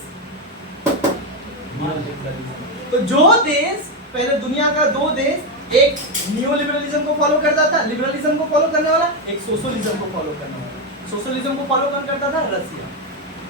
तो जो देश पहले दुनिया का 2 देश, एक नियो लिबरलिज्म को फॉलो करता था, लिबरलिज्म को फॉलो करने वाला, एक सोशलिज्म को फॉलो करने वाला। सोशलिज्म को फॉलो कौन करता था? रसिया।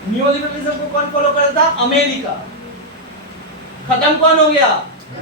नियो लिबरलिज्म को कौन फॉलो करता था? अमेरिका। खत्म कौन हो गया?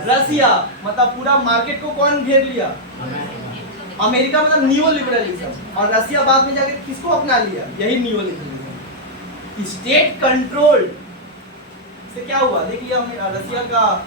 रसिया। मतलब पूरा मार्केट को कौन घेर लिया? अमेरिका। मतलब नियो लिबरलिज्म। और रसिया बाद में जाकर किसको अपना लिया? यही नियो लिबरलिज्म। स्टेट कंट्रोल से क्या हुआ? देखिए रसिया का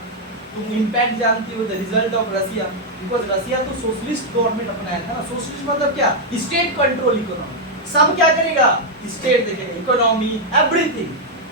तुम इम्पैक्ट जानती हो, the result of Russia, because Russia तो सोशलिस्ट गवर्नमेंट अपनाया था ना। सोशलिस्ट मतलब क्या? State control economy. सब क्या करेगा? स्टेट देखेगा, economy, everything.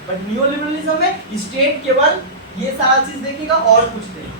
But neo liberalism में स्टेट केवल ये सारा चीज देखेगा और कुछ नहीं।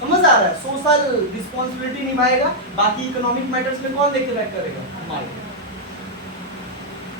समझ आ रहा है? सोशल रिस्पॉन्सिबिलिटी निभाएगा, बाकी इकोनॉमिक मैटर्स में कौन देख रेख करेगा? मार्केट।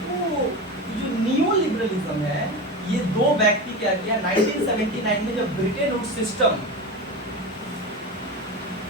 तो जो नियो लिबरलिज्म है, ये दो व्यक्ति क्या किया 1979 में जब ब्रिटेन वुड्स सिस्टम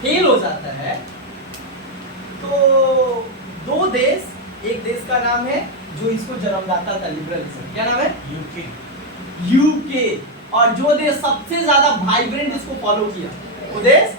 फेल हो जाता है, तो दो देश, एक देश का नाम है जो इसको जन्मदाता था लिबरलिज्म, क्या नाम है? यूके। यूके। और जो देश सबसे ज्यादा वाइब्रेंट इसको फॉलो किया वो देश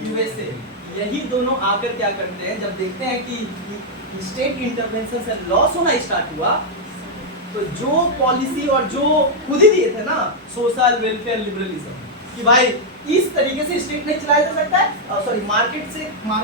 यूएसए। यही दोनों आकर क्या करते हैं, जब देखते हैं कि स्टेट इंटरवेंशन से लॉस होना स्टार्ट हुआ, तो जो पॉलिसी और जो खुद ही दिए थे ना सोशल वेलफेयर लिबरलिज्म, कि भाई इस तरीके से स्टेट नहीं चलाया जा सकता है, सॉरी मार्केट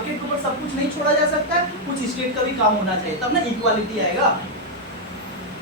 के ऊपर सब कुछ नहीं छोड़ा जा सकता है, कुछ स्टेट का भी काम होना चाहिए, तब ना इक्वालिटी आएगा।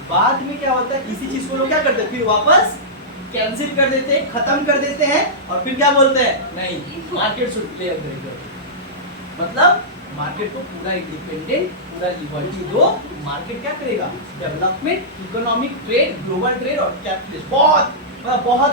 बाद में क्या होता है, इसी चीज को लोग क्या करते हैं, फिर वापस कैंसिल कर देते हैं, खत्म कर देते हैं, और फिर क्या बोलते हैं, नहीं market should play a greater role. मतलब मार्केट को पूरा इंडिपेंडेंट, पूरा लिबर्टी दो। मार्केट क्या करेगा, development, economic, trade, global trade और कैपिटलिस्ट, बहुत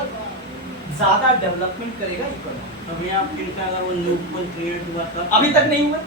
ज्यादा डेवलपमेंट करेगा इकोनॉमी। अभी आप कहते अगर वो न्यूक्लियर क्रिएट हुआ तब अभी तक नहीं हुआ,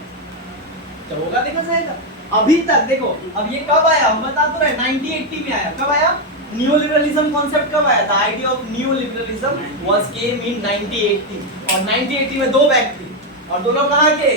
जब होगा देखा जाएगा। अभी तक देखो, अब ये कब आया, हम बता तो रहे 1980 में आया। कब आया? नियोलिबरलिज्म कॉन्सेप्ट कब आया? द आइडिया ऑफ नियोलिबरलिज्म वाज केम इन 1980। और 1980 में दो व्यक्ति, और दोनों कहाँ के?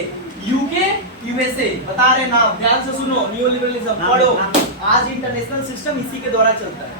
UK, USA. बता रहे नाम, ध्यान से सुनो, नियोलिबरलिज्म पढ़ो। आज इंटरनेशनल सिस्टम इसी के द्वारा चलता है।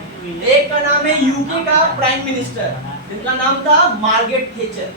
एक का नाम है यूके का प्राइम मिनिस्टर, जिनका नाम था मार्गरेट थैचर।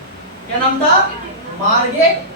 क्या नाम था? Margaret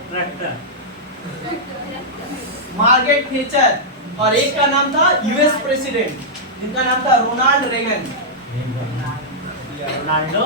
Thatcher. और एक का नाम था यूएस प्रेसिडेंट, जिनका नाम था रोनाल्ड रेगन। रोनाल्डो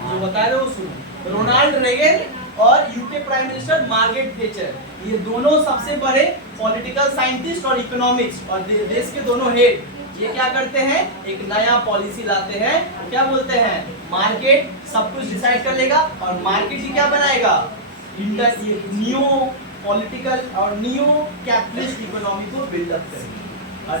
जो बता रहे हो सुनो, रोनाल्ड रेगन और UK prime minister Margaret Thatcher, ये दोनों सबसे बड़े पॉलिटिकल साइंटिस्ट और इकोनॉमिक्स, और देश के दोनों हेड। ये क्या करते हैं, एक नया पॉलिसी लाते हैं, क्या बोलते हैं, मार्केट सब कुछ डिसाइड कर लेगा, और मार्केट ही क्या बनाएगा, नियो पॉलिटिकल और नियो कैपिटलिस्ट इकोनॉमी को बिल्डअप करेगा। हर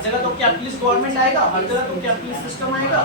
जगह तो कैपिटलिस्ट गवर्नमेंट आएगा, हर जगह तो कैपिटलिस्ट सिस्टम आएगा।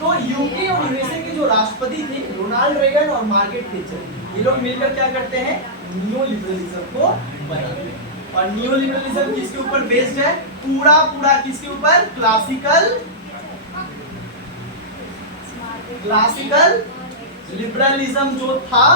तो यूके और यूएसए के जो राष्ट्रपति थे रोनाल्ड रेगन और मार्गरेट थैचर, ये लोग मिलकर क्या करते हैं, नियो लिबरलिज्म को बनाते हैं। और नियो लिबरलिज्म किसके ऊपर बेस्ड है, पूरा किसके ऊपर, क्लासिकल लिबरलिज्म जो था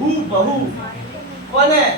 हूबहू कौन है,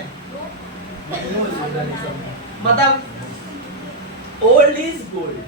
नियो लिबरलिज्म। मतलब ओल्ड इज गोल्ड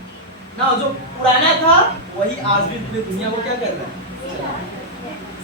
ना, जो पुराना था वही आज भी पूरी दुनिया को क्या कर रहा है।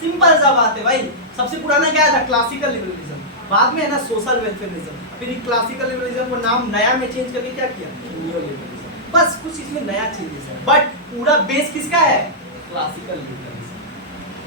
सिंपल सा बात है भाई, सबसे पुराना क्या था, क्लासिकल लिबरलिज्म, बाद में है ना सोशल वेलफेयरिज्म, फिर क्लासिकल लिबरलिज्म को नाम नया में चेंज करके क्या किया, नियो लिबरलिज्म। बस कुछ इसमें नया चेंजेस है, बट पूरा बेस किसका है, क्लासिकल लिबरलिज्म।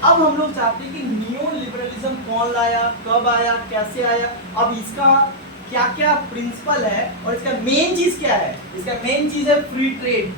अब हम लोग चाहते हैं कि नियो लिबरलिज्म कौन लाया, कब आया, कैसे आया, अब इसका क्या क्या प्रिंसिपल है, और इसका मेन चीज क्या है। इसका मेन चीज है फ्री ट्रेड।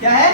क्या है,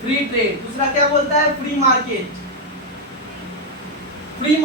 फ्री ट्रेड। दूसरा क्या बोलता है, फ्री मार्केट, फ्री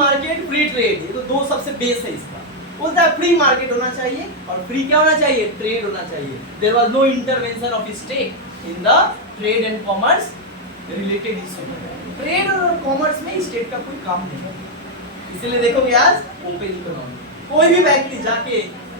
ट्रेड। ये तो दो सबसे बेस है इसका। बोलता है फ्री मार्केट होना चाहिए, और फ्री क्या होना चाहिए, ट्रेड होना चाहिए। There was no intervention of state in the trade and commerce related issue. Trade और कॉमर्स में स्टेट का कोई काम नहीं है, इसलिए देखोगे आज ओपन इकोनॉमी, कोई भी व्यक्ति जाके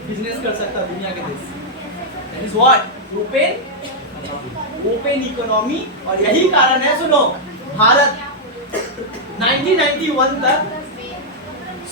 बिजनेस कर सकता है दुनिया के देश से। That is what open economy. और यही कारण है, सुनो, भारत 1991 तक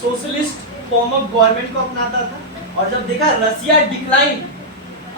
सोशलिस्ट फॉर्म ऑफ गवर्नमेंट को अपनाता था, और जब देखा रसिया डिक्लाइन,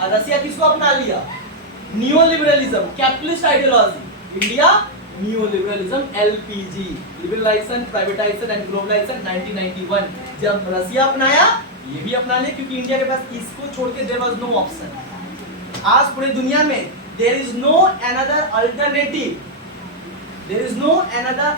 रसिया किसको अपना लिया, neo liberalism, capitalist ideology. India neo liberalism, LPG, liberalisation, privatisation and globalisation 1991। जब रसिया अपनाया, ये भी अपना लिया, क्योंकि इंडिया के पास इसको छोड़ के देयर वाज नो ऑप्शन। आज पूरे दुनिया में there is no another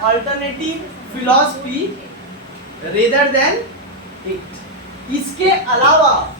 alternative philosophy rather than it. इसके अलावा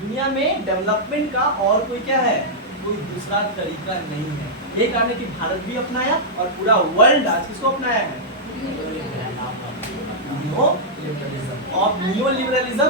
दुनिया में डेवलपमेंट का और कोई क्या है, कोई दूसरा तरीका नहीं है। ये कारण है कि भारत भी अपनाया और पूरा वर्ल्ड आज किसको अपनाया है, नियो लिबरलिज्म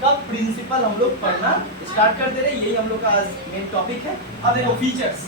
का प्रिंसिपल हम लोग पढ़ना स्टार्ट कर दे रहे हैं। यही हम लोग का आज मेन टॉपिक है। अब देखो features,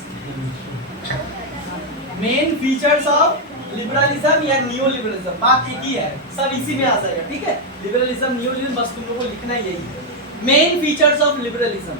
main features of liberalism या नियो लिबरलिज्म, बात एक ही है, सब इसी में आ जाएगा, ठीक है। लिबरलिज्म नियो लिबरलिज्म बस तुम लोगों को लिखना यही है। मेन फीचर्स ऑफ लिबरलिज्म,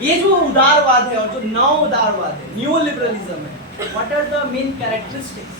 ये जो उदारवाद है और जो नव उदारवाद है, न्यू लिबरलिज्म है, what are the main characteristics?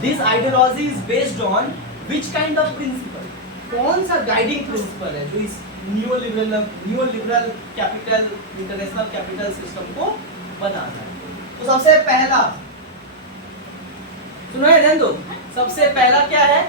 This ideology is based on which kind of principle? कौन सा गाइडिंग प्रिंसिपल है जो इस new liberal capital international capital system को बनाता है? तो सबसे पहला सुनो है, ध्यान दो, सबसे पहला क्या है,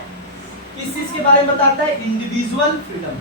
किस चीज के बारे में बताता है? Individual freedom.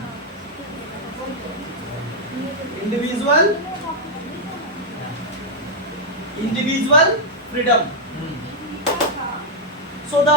Individual freedom. So the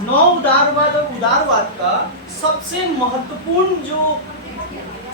नौ उदारवाद और उदारवाद का सबसे महत्वपूर्ण जो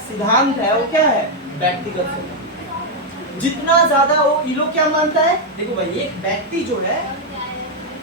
सिद्धांत है वो क्या है? व्यक्तिगत फ्रीडम। जितना ज्यादा वो ये लोग क्या मानता है, देखो भाई, एक व्यक्ति जो है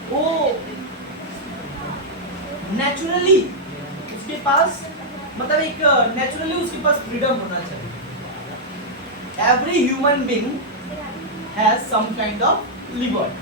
वो नेचुरली उसके पास, मतलब एक नेचुरली उसके पास फ्रीडम होना चाहिए। Every human being has some kind of liberty.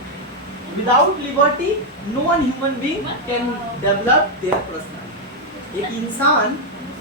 Without liberty no one human being can develop their personality. एक इंसान,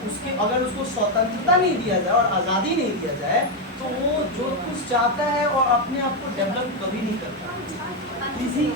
उसके अगर उसको स्वतंत्रता नहीं दिया जाए और आजादी नहीं दिया जाए तो वो जो कुछ चाहता है और अपने आप को डेवलप कभी नहीं करता।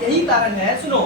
यही कारण है, सुनो,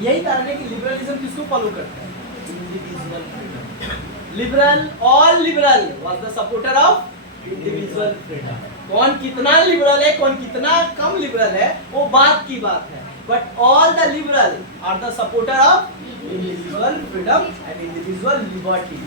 यही कारण है कि लिबरलिज्म किसको फॉलो करता है? Individual freedom. Liberal, all liberal was the supporter of individual freedom. कौन कितना लिबरल है, कौन कितना कम लिबरल है, वो बात की बात है, but all the liberal are the supporter of individual freedom and individual liberty.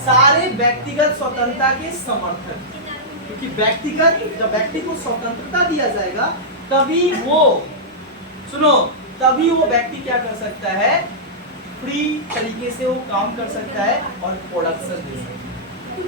सारे व्यक्तिगत स्वतंत्रता के समर्थक, क्योंकि व्यक्तिगत, जब व्यक्ति को स्वतंत्रता दिया जाएगा तभी वो, सुनो, तभी वो व्यक्ति क्या कर सकता है? फ्री तरीके से वो काम कर सकता है और प्रोडक्शन दे सकता है।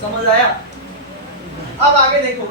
समझ आया? अब आगे देखो,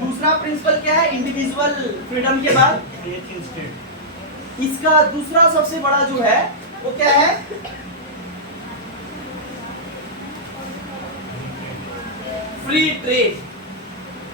दूसरा प्रिंसिपल क्या है इंडिविजुअल फ्रीडम के बाद? इसका दूसरा सबसे बड़ा जो है वो क्या है? Free trade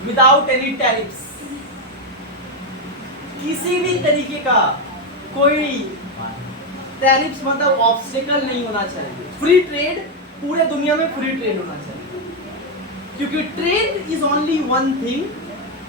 without any tariffs. किसी भी तरीके का कोई टैरिफ्स मतलब ऑब्स्टेकल नहीं होना चाहिए। फ्री ट्रेड, पूरे दुनिया में फ्री ट्रेड होना चाहिए, क्योंकि trade is only one thing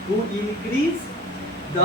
to increase the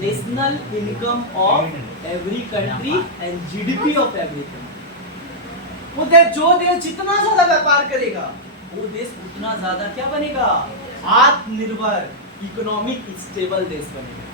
national income of every country and GDP of every country. वो देश, जो देश जितना ज्यादा व्यापार करेगा वो देश उतना ज्यादा क्या बनेगा? आत्मनिर्भर, इकोनॉमिक स्टेबल देश बनेगा।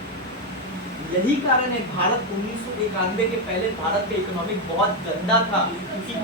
यही कारण है भारत 1991 के पहले भारत का इकोनॉमिक बहुत गंदा था, क्योंकि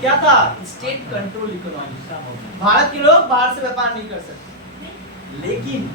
क्या था? State control economy. भारत के लोग बाहर से व्यापार नहीं कर सकते। लेकिन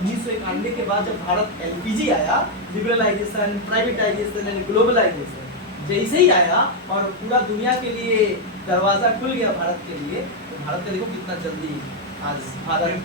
1991 के बाद जब भारत एलपीजी आया, लिबरलाइजेशन, प्राइवेटाइजेशन एंड ग्लोबलाइजेशन जैसे ही आया और पूरा दुनिया के लिए दरवाजा खुल गया भारत के लिए, तो भारत का देखो कितना जल्दी आज भारत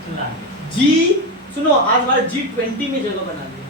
जी, सुनो, आज भारत G20 में जगह बना लिया।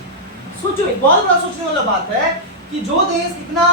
सोचो, एक बहुत बड़ा सोचने वाला बात है कि जो देश इतना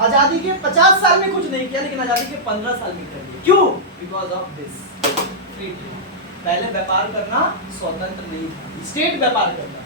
आजादी के 50 साल में कुछ नहीं किया, लेकिन आजादी के 15 साल में कर दिया। क्यों? Because of this free trade. पहले व्यापार करना स्वतंत्र नहीं था, स्टेट व्यापार करता था,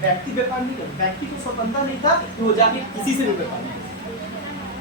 व्यक्ति व्यापार नहीं करता। व्यक्ति को स्वतंत्रता नहीं था कि वो जाके किसी से भी व्यापार नहीं करता।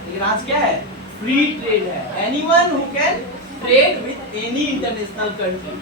लेकिन आज क्या है? फ्री ट्रेड है। Anyone who can trade with any international country.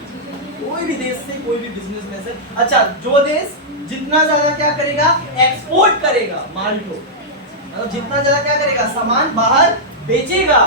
कोई भी देश से कोई भी बिजनेसमैन से। अच्छा, जो देश जितना ज्यादा क्या करेगा? एक्सपोर्ट करेगा माल को, मतलब जितना ज्यादा क्या करेगा? सामान बाहर बेचेगा,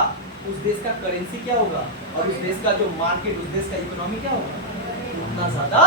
उस देश का करेंसी क्या होगा और उस देश का जो मार्केट, उस देश का इकोनॉमी क्या होगा? उतना ज्यादा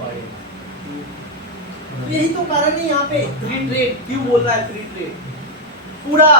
बढ़ेगा। यही तो कारण है यहाँ पे फ्री ट्रेड क्यों बोल रहा है। फ्री ट्रेड पूरा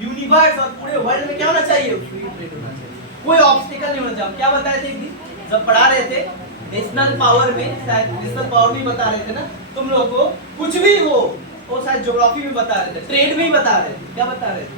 यूनिवर्स और पूरे वर्ल्ड में क्या होना चाहिए? फ्री ट्रेड होना चाहिए, कोई ऑब्स्टिकल नहीं होना चाहिए। क्या बताए थे एक दिन जब पढ़ा रहे थे नेशनल पावर में, शायद नेशनल पावर में बता रहे थे ना तुम लोगों को, कुछ भी हो, वो शायद ज्योग्राफी में बता रहे थे, ट्रेड में ही बता रहे थे। क्या बता रहे थे?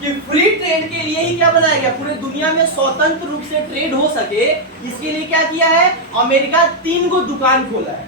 कि फ्री ट्रेड के लिए ही क्या बनाया गया? पूरे दुनिया में स्वतंत्र रूप से ट्रेड हो सके, इसके लिए क्या किया है? अमेरिका 3 को दुकान खोला है,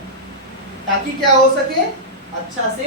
ताकि क्या हो सके? अच्छा से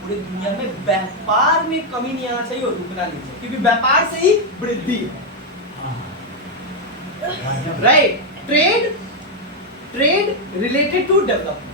पूरे दुनिया में व्यापार में कमी नहीं आना चाहिए और रुकना नहीं चाहिए, क्योंकि व्यापार से ही वृद्धि है। Right? Trade related to development.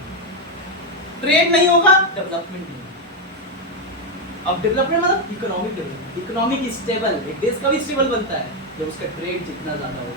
Trade नहीं होगा, डेवलपमेंट नहीं होगा। अब डेवलपमेंट मतलब इकोनॉमिक डेवलपमेंट, इकोनॉमिक स्टेबल, एक देश का भी स्टेबल बनता है जब उसका ट्रेड जितना ज्यादा हो।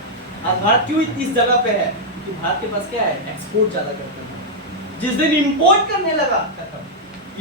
आज भारत क्यों इस जगह पे है? क्योंकि भारत के पास क्या है, एक्सपोर्ट ज्यादा करता है। जिस दिन इंपोर्ट करने लगा, खत्म।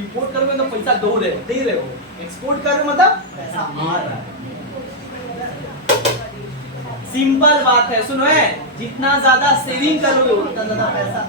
इंपोर्ट करोगे तो पैसा दे रहे हो, एक्सपोर्ट कर रहे हो मतलब पैसा आ रहा है। सिंपल बात है, सुनो है, जितना ज्यादा सेविंग करोगे उतना ज्यादा पैसा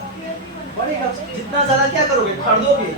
बढ़ेगा, जितना ज्यादा क्या करोगे, खरीदोगे,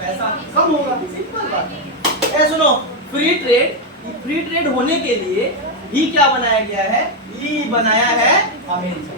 पैसा कम होगा। सिंपल बात है। ए सुनो, फ्री ट्रेड होने के लिए ही क्या बनाया गया है, ये बनाया है अमेरिका,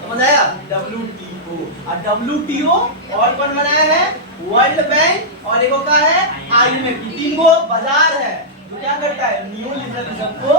समझ आया, WTO। और WTO और कौन बनाया है, वर्ल्ड बैंक, और एक का है IMF। तीन को बाजार है जो क्या करता है, न्यू लिबरलिज्म को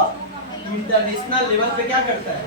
इंटरनेशनल लेवल पे क्या करता है,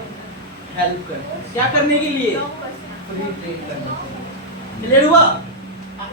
हेल्प करता है। क्या करने के लिए, फ्री ट्रेड करने के लिए। क्लियर हुआ?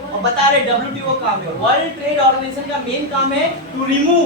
और बता रहे WTO काम है, वर्ल्ड ट्रेड ऑर्गेनाइजेशन का मेन काम है to remove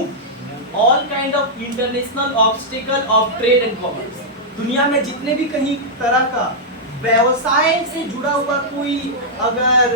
all kind of international obstacle of trade and commerce. दुनिया में जितने भी कहीं तरह का व्यवसाय से जुड़ा हुआ कोई अगर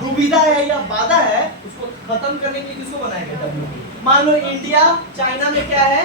दुविधा है या बाधा है, उसको खत्म करने के लिए किसको बनाया गया, WTO। मान लो इंडिया चाइना में क्या है,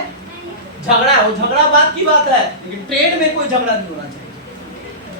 झगड़ा है, वो झगड़ा बात की बात है, लेकिन ट्रेड में कोई झगड़ा नहीं होना चाहिए।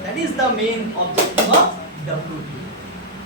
That is the main objective of WTO।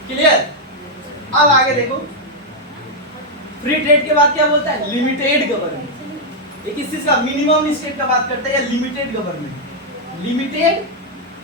Clear? अब आगे देखो, फ्री ट्रेड के बाद क्या बोलता है, लिमिटेड गवर्नमेंट। एक इस चीज का मिनिमम स्टेट का बात करता है, या लिमिटेड गवर्नमेंट। लिमिटेड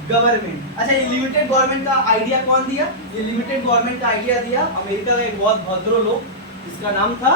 गवर्नमेंट, अच्छा ये लिमिटेड गवर्नमेंट का आइडिया कौन दिया, ये लिमिटेड गवर्नमेंट का आइडिया दिया अमेरिका का एक बहुत भद्रो लोग, जिसका नाम था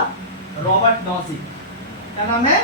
रॉबर्ट नॉजिक। क्या नाम है,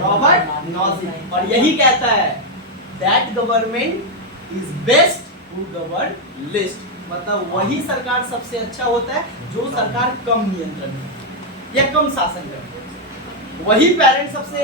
रॉबर्ट नॉजिक। और यही कहता है that government is best who govern list, मतलब वही सरकार सबसे अच्छा होता है जो सरकार कम नियंत्रण में या कम शासन करती है। वही पेरेंट्स सबसे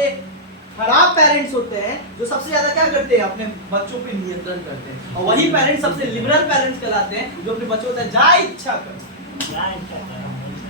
खराब पेरेंट्स होते हैं जो सबसे ज्यादा क्या करते हैं, अपने बच्चों पे नियंत्रण करते हैं। और वही पेरेंट्स सबसे लिबरल पेरेंट्स कहलाते हैं जो अपने बच्चों को जा इच्छा कर।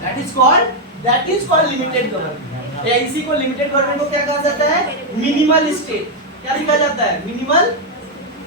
That is called limited government. या इसी को लिमिटेड गवर्नमेंट को क्या कहा जाता है, मिनिमल स्टेट। क्या लिखा जाता है, मिनिमल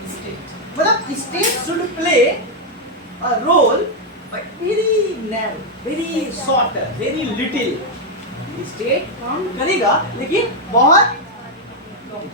स्टेट। मतलब state should play a role but very narrow, very shorter, very little. State काम करेगा लेकिन बहुत कम।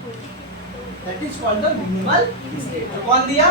That is called the minimal state. तो कौन दिया,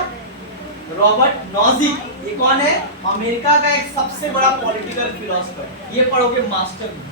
रॉबर्ट नॉजिक। ये कौन है, अमेरिका का एक सबसे बड़ा पॉलिटिकल फिलोसफर। ये पढ़ोगे मास्टर में,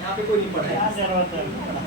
यहाँ पे कोई नहीं पढ़ाएगा,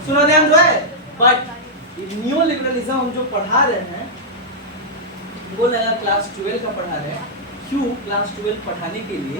सुनो ध्यान दो है। बट न्यू लिबरलिज्म हम जो पढ़ा रहे हैं वो लगा क्लास 12 का पढ़ा रहे हैं। क्यों क्लास 12 पढ़ाने के लिए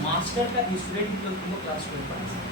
मास्टर का स्टूडेंट तुमको क्लास 12 पढ़ा सकते,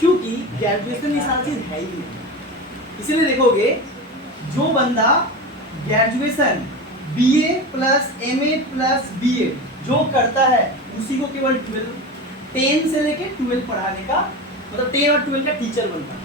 क्योंकि ग्रेजुएशन ये सारी चीज है ही नहीं। इसीलिए देखोगे जो बंदा graduation BA plus MA plus BA जो करता है उसी को केवल 10 से लेके 12 पढ़ाने का, मतलब 10 और 12 का टीचर बनता है।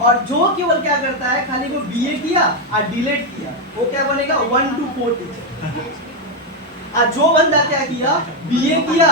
और जो केवल क्या करता है, खाली वो BA किया और डिलेट किया, वो क्या बनेगा, 1 to 4 टीचर। और जो बंदा क्या किया, BA किया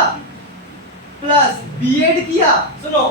प्लस B.Ed किया, सुनो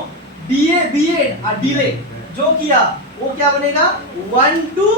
BA B.Ed और डिलेट जो किया, वो क्या बनेगा, 1 to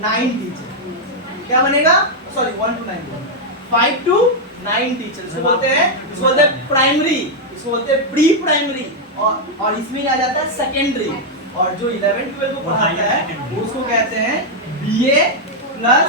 9 टीचर। क्या बनेगा, सॉरी 1 to 9, 5 to 9 टीचर। इसको बोलते हैं प्राइमरी, इसको बोलते हैं प्री प्राइमरी, और इसमें आ जाता है सेकेंडरी। और जो 11 12 को पढ़ाता है उसको कहते हैं BA plus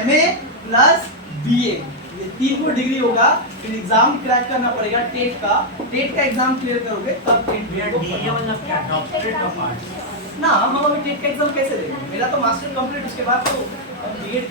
MA plus BA। ये 3 को डिग्री होगा। फिर एग्जाम क्रैक करना पड़ेगा टेट का एग्जाम क्लियर करोगे तब ना। हम अभी टेट का एग्जाम कैसे देंगे, मेरा तो मास्टर कंप्लीट, उसके बाद तो बीएड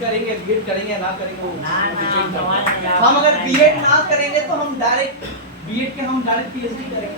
करेंगे ना करेंगे। हम अगर बीएड ना करेंगे तो हम डायरेक्ट बीएड के हम डायरेक्ट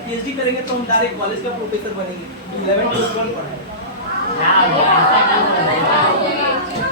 पीएचडी करेंगे तो हम डायरेक्ट कॉलेज का प्रोफेसर बनेंगे। 11 12 पढ़ाएंगे।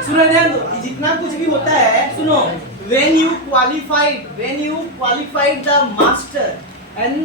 सुनो ध्यान दो, जितना कुछ भी होता है, सुनो, when you qualified the master and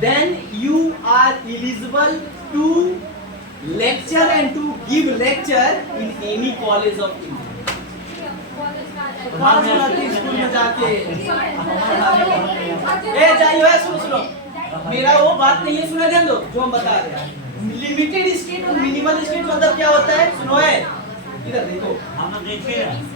then you are eligible to lecture and to give lecture in any college of India। School में जाके जाइए, सुनो मेरा वो बात नहीं है, सुना ध्यान दो जो हम बता रहे हैं। लिमिटेड स्टेट और मिनिमल स्टेट मतलब क्या होता है, सुनो है इधर देखो।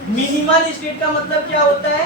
मिनिमल स्टेट का मतलब क्या होता है,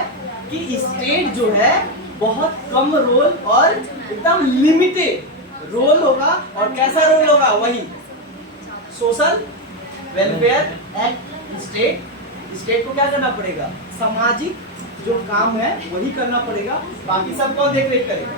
कि स्टेट जो है बहुत कम रोल और एकदम लिमिटेड रोल होगा, और कैसा रोल होगा, वही सोशल वेलफेयर एक्ट। स्टेट को क्या करना पड़ेगा, सामाजिक जो काम है वही करना पड़ेगा, बाकी सब कौन देख रेख करेगा।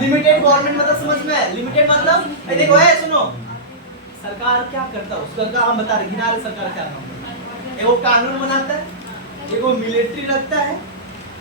लिमिटेड गवर्नमेंट मतलब समझ में है, लिमिटेड मतलब देखो है, सुनो सरकार क्या करता है उसका हम बता रहे, गिना रहे सरकार क्या काम करता है। एगो कानून बनाता है, एगो मिलिट्री रखता है,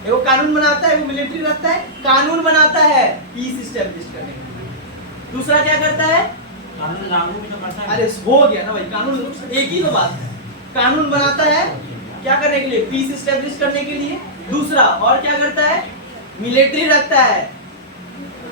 एगो कानून बनाता है, एगो मिलिट्री रखता है। कानून बनाता है पीस एस्टेब्लिश करने के लिए, दूसरा क्या करता है, कानून लागू भी तो करता है। अरे हो गया ना भाई, कानून एक ही तो बात है। कानून बनाता है क्या करने के लिए, पीस एस्टेब्लिश करने के लिए। दूसरा और क्या करता है, मिलिट्री रखता है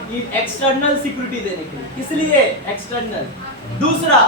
एक्सटर्नल सिक्योरिटी देने के लिए, किस लिए, एक्सटर्नल। दूसरा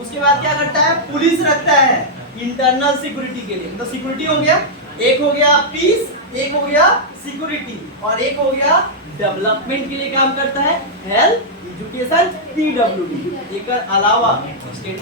उसके बाद क्या करता है, पुलिस रखता है इंटरनल सिक्योरिटी के लिए। तो सिक्योरिटी हो गया, एक हो गया पीस, एक हो गया सिक्योरिटी, और एक हो गया डेवलपमेंट के लिए काम करता है हेल्थ, एजुकेशन, पीडब्ल्यूडी। एक अलावा स्टेट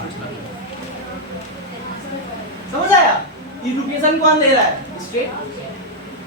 समझ आया। एजुकेशन कौन दे रहा है, स्टेट,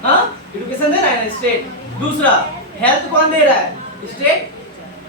हाँ एजुकेशन दे रहा है ना स्टेट। दूसरा हेल्थ कौन दे रहा है, स्टेट।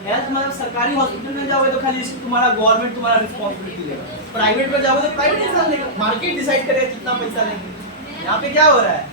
हेल्थ मतलब सरकारी हॉस्पिटल में जाओगे तो खाली तुम्हारा गवर्नमेंट तुम्हारा रिस्पांसिबिलिटी लेगा, प्राइवेट में जाओगे तो प्राइवेट इंसान लेगा, मार्केट डिसाइड करेगा कितना पैसा लेंगे। यहाँ पे क्या हो रहा है,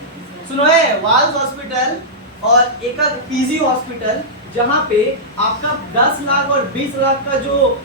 सुनो है, वाल्स हॉस्पिटल और एक पीजी हॉस्पिटल, जहाँ पे आपका 10 लाख और 20 लाख का जो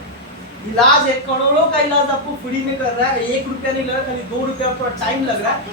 इलाज है, करोड़ों का इलाज आपको फ्री में कर रहा है, 1 रुपया नहीं लग रहा, खाली 2 रुपया, थोड़ा टाइम लग रहा है,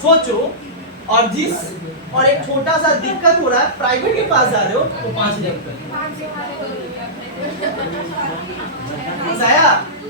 सोचो। और एक छोटा सा दिक्कत हो रहा है, प्राइवेट के पास जा रहे हो तो 5,000 रुपया।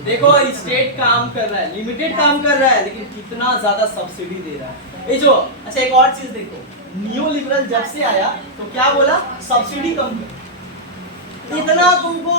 देखो स्टेट काम कर रहा है, लिमिटेड काम कर रहा है, लेकिन कितना ज्यादा सब्सिडी दे रहा है। ये जो अच्छा एक और चीज देखो, नियो लिबरल जब से आया तो क्या बोला, सब्सिडी कम कर। इतना तुमको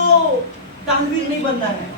तानवीर नहीं बनना है,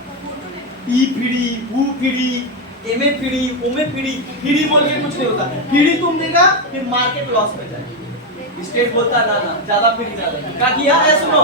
ई फ्री, वो फ्री, एमए फ्री, ओमे फ्री, फ्री बोल के कुछ नहीं होता। फ्री तुम देगा फिर मार्केट लॉस में जाएगी। स्टेट बोलता ना ना ज्यादा फ्री ज्यादा क्या किया है, सुनो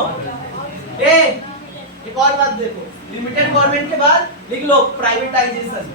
एक और बात देखो, लिमिटेड गवर्नमेंट के बाद लिख लो प्राइवेटाइजेशन।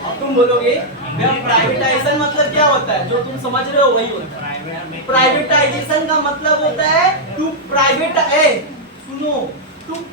अब तुम बोलोगे प्राइवेटाइजेशन मतलब क्या होता है, जो तुम समझ रहे हो वही होता है। प्राइवेटाइजेशन का मतलब होता है to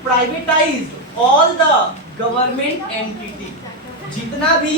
privatise all the government entity. जितना भी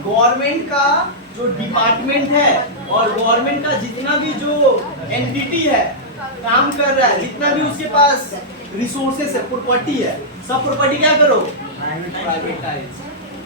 गवर्नमेंट का जो डिपार्टमेंट है और गवर्नमेंट का जितना भी जो एंटिटी है काम कर रहा है, जितना भी उसके पास रिसोर्सेस है, प्रॉपर्टी है, सब प्रॉपर्टी क्या करो, प्राइवेटाइज।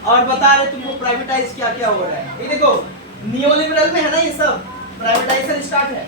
और बता रहे तुमको प्राइवेटाइज क्या क्या हो रहा है। ये देखो नियोलिबरल में है ना, ये सब प्राइवेटाइजेशन स्टार्ट है।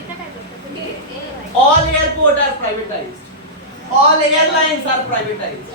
All airport are privatised, all airlines are privatised,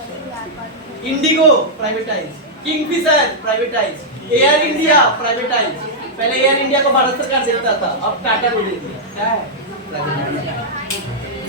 IndiGo privatise, Kingfisher privatise, Air India privatise. पहले एयर इंडिया को भारत सरकार देखता था, अब टाटा को दे दिया। क्या है,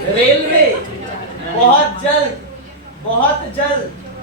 रेलवे बहुत जल्द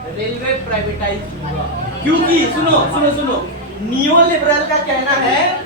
रेलवे प्राइवेटाइज होगा, क्योंकि सुनो नियो लिबरल का कहना है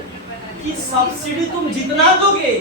कि सब्सिडी तुम जितना दोगे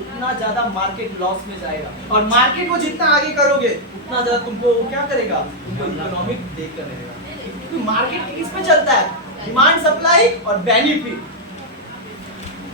उतना ज्यादा मार्केट लॉस में जाएगा, और मार्केट को जितना आगे करोगे उतना ज्यादा तुमको क्या करेगा, तुमको इकोनॉमिक देख करेगा। क्योंकि मार्केट किस पे चलता है, डिमांड सप्लाई और बेनिफिट।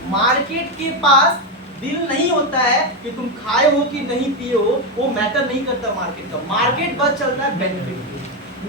मार्केट के पास दिल नहीं होता है कि तुम खाए हो कि नहीं पिए हो, वो मैटर नहीं करता मार्केट का। मार्केट बस चलता है बेनिफिट,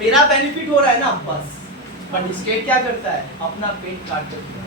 मेरा बेनिफिट हो रहा है ना बस। बट स्टेट क्या करता है, अपना पेट काट देता है,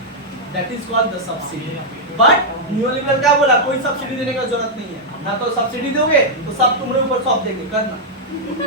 that is called the subsidy. But neoliberal क्या बोला, कोई सब्सिडी देने का जरूरत नहीं है, ना तो सब्सिडी दोगे तो सब तुम्हारे ऊपर सौंप देंगे करना।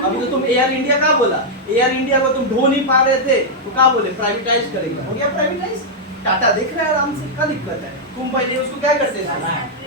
अभी तो तुम एयर इंडिया का बोला, एयर इंडिया को तुम ढो नहीं पा रहे थे तो क्या बोले, प्राइवेटाइज करेंगे, हो गया प्राइवेटाइज। टाटा देख रहा है आराम से, क्या दिक्कत है। तुम पहले उसको क्या करते थे,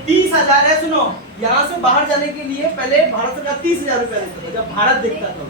30,000 है, सुनो यहाँ से बाहर जाने के लिए पहले भारत सरकार 30,000 रुपया देता था जब भारत देखता था।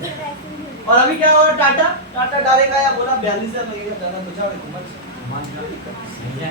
और अभी क्या हुआ, टाटा डालेगा या बोला 42,000 लगेगा, जाना तो जाओ मत।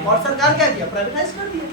और सरकार क्या किया, प्राइवेटाइज कर दिया।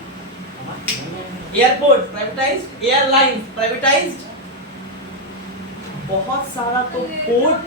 एयरपोर्ट प्राइवेटाइज्ड, एयरलाइंस प्राइवेटाइज्ड, बहुत सारा तो पोर्ट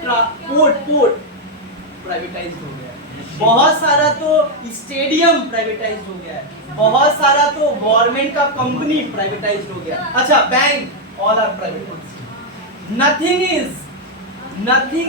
प्राइवेटाइज्ड हो गया, बहुत सारा तो स्टेडियम प्राइवेटाइज्ड हो गया है, बहुत सारा तो गवर्नमेंट का कंपनी प्राइवेटाइज्ड हो गया। अच्छा bank, all are privatised. Nothing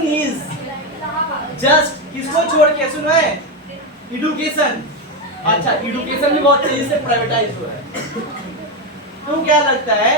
is just, किसको छोड़ के, सुनो है, एडुकेशन, अच्छा एडुकेशन भी बहुत तेजी से प्राइवेटाइज हो रहा है। तो क्या लगता है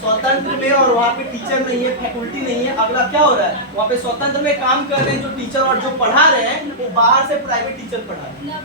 स्वतंत्र में, और वहाँ पे टीचर नहीं है, फैकल्टी नहीं है, अगला क्या हो रहा है, वहाँ पे स्वतंत्र में काम कर रहे हैं जो टीचर और जो पढ़ा रहे हैं वो बाहर से प्राइवेट टीचर पढ़ा रहे हैं।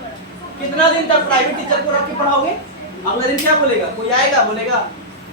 कितना दिन तक प्राइवेट टीचर को रख के पढ़ाओगे? अगला दिन क्या बोलेगा, कोई आएगा बोलेगा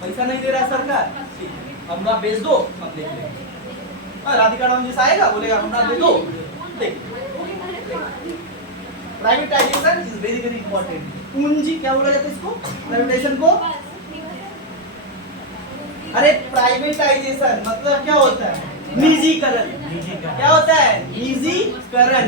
पैसा नहीं दे रहा है सरकार, ठीक है हमरा भेज दो, हम देख लेंगे। राधिका राम जी आएगा बोलेगा हमरा दे दो, देख। Privatisation is very very important. पूंजी क्या बोला जाता है इसको, प्राइवेटाइजेशन को? अरे प्राइवेटाइजेशन मतलब क्या होता है, निजीकरण। क्या होता है, निजीकरण,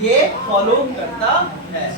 ये फॉलो करता है।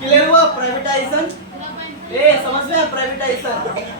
क्लियर हुआ प्राइवेटाइजेशन? ए समझ में आया प्राइवेटाइजेशन?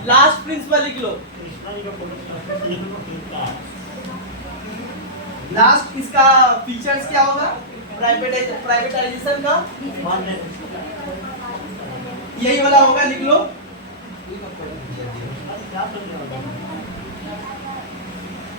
लास्ट प्रिंसिपल लिख लो, लास्ट इसका फीचर्स क्या होगा प्राइवेटाइजेशन का, यही वाला होगा, लिख लो।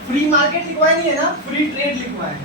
फ्री मार्केट लिखवाया नहीं है ना, फ्री ट्रेड लिखवाया है।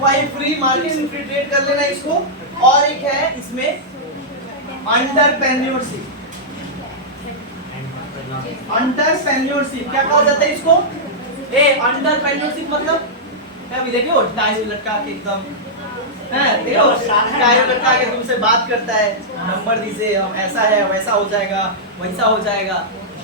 वही फ्री मार्केट में फ्री ट्रेड कर लेना इसको। और एक है इसमें एंटरप्रेन्योरशिप। एंटरप्रेन्योरशिप क्या कहा जाता है इसको? ए एंटरप्रेन्योरशिप मतलब क्या, भी देखो टाई लटका के एकदम है, देखो टाई लटका के तुमसे बात करता है, नंबर दीजिए, हम ऐसा है वैसा हो जाएगा, वैसा हो जाएगा।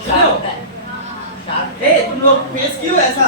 चलो ए तुम लोग फेस क्यों ऐसा,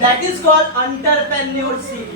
दैट इज कॉल्ड एंटरप्रेन्योरशिप।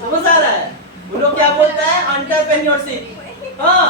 समझ आ रहा है? वो लोग क्या बोलता है, एंटरप्रेन्योरशिप। हाँ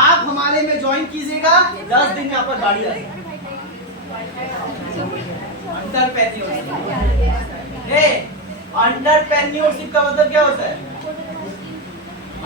आप हमारे में ज्वाइन कीजिएगा, 10 दिन में आपका गाड़ी आ जाएगा। एंटरप्रेन्योरशिप का मतलब क्या होता है?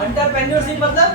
एंटरप्रेन्योरशिप मतलब,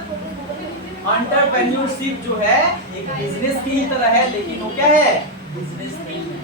एंटरप्रेन्योरशिप जो है एक बिजनेस की ही तरह है, लेकिन वो क्या है, बिजनेस नहीं है।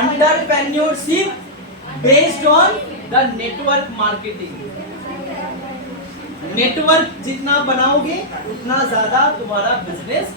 Entrepreneurship based on the network marketing. Network जितना बनाओगे उतना ज्यादा तुम्हारा बिजनेस।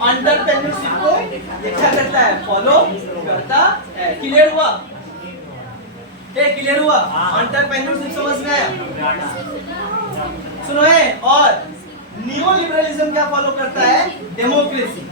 एंटरप्रेन्योरशिप को ये क्या करता है, फॉलो करता है। क्लियर हुआ? क्लियर हुआ? एंटरप्रेन्योरशिप समझ में आया? सुनो है। और नियो लिबरलिज्म क्या फॉलो करता है, डेमोक्रेसी।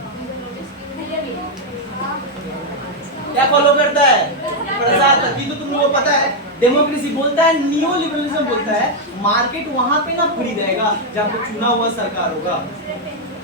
क्या फॉलो करता है, प्रजातंत्र। तो तुम लोगों को पता है डेमोक्रेसी बोलता है, नियो लिबरलिज्म बोलता है मार्केट वहां पे ना फ्री रहेगा जहां पे चुना हुआ सरकार होगा।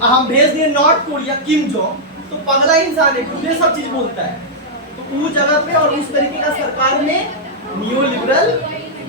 हम भेज दिए नॉर्थ कोरिया किम जोंग, तो पगला इंसान है, ये सब चीज बोलता है। तो उस जगह पे और उस तरीके का सरकार में नियो लिबरल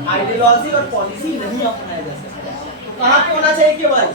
आइडियोलॉजी और पॉलिसी नहीं अपनाया जा सकता। तो कहाँ पे होना चाहिए केवल?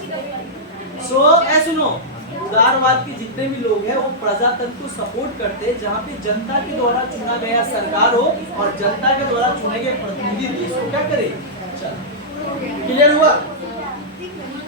सुनो, उदारवाद के जितने भी लोग हैं वो प्रजातंत्र को सपोर्ट करते हैं, जहाँ पे जनता के द्वारा चुना गया सरकार हो और जनता के द्वारा चुने गए प्रतिनिधि देश को क्या करे। चलो क्लियर हुआ?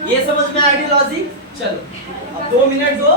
ये समझ में आइडियोलॉजी। चलो अब 2 मिनट दो,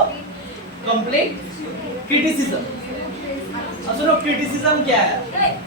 कंप्लीट। क्रिटिसिज्म। अब सुनो क्रिटिसिज्म क्या है,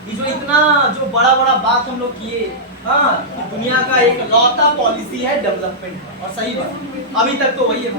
ये जो इतना जो बड़ा बड़ा बात हम लोग किए, हाँ कि दुनिया का एक लौता पॉलिसी है डेवलपमेंट, और सही बात अभी तक तो वही है,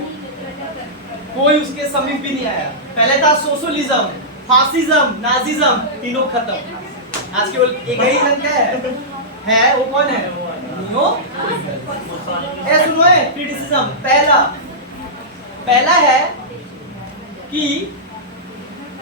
कोई उसके समीप भी नहीं आया। पहले था सोशलिज्म, फासिज्म, नाजिज्म, तीनों खत्म। आज केवल एक ही जन का है वो कौन है, नियो। सुनो है क्रिटिसिज्म। पहला है कि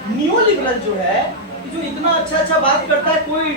नियो लिबरल जो है, जो इतना अच्छा बात करता है, कोई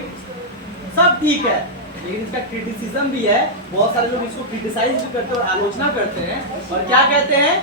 सब ठीक है, लेकिन इसका क्रिटिसिज्म भी है। बहुत सारे लोग इसको क्रिटिसाइज भी करते हैं और आलोचना करते हैं, और क्या कहते हैं,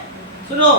सुनो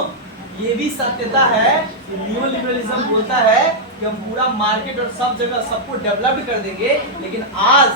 ये भी सत्यता है कि नियो लिबरलिज्म बोलता है कि हम पूरा मार्केट और सब जगह सबको डेवलप कर देंगे, लेकिन आज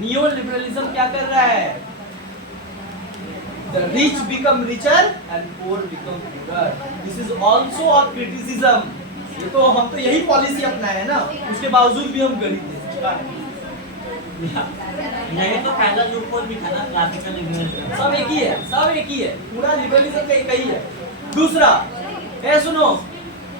नियो लिबरलिज्म क्या कर रहा है, the rich become richer and poor become poor. This is also a criticism. ये तो हम तो यही पॉलिसी अपनाए है ना, उसके बावजूद भी हम गरीब थे। नहीं तो पहला जो ऊपर भी था ना क्लासिकल लिबरलिज्म, सब एक ही है, सब एक ही है, पूरा लिबरलिज्म का एक ही है। दूसरा सुनो,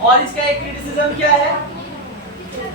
और इसका एक क्रिटिसिज्म क्या है,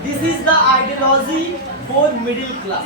this is the ideology for middle class.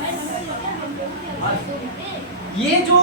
ये जो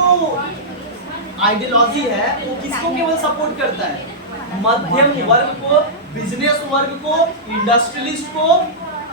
आइडियोलॉजी है वो किसको केवल सपोर्ट करता है, मध्यम वर्ग को, बिजनेस वर्ग को, इंडस्ट्रियलिस्ट को,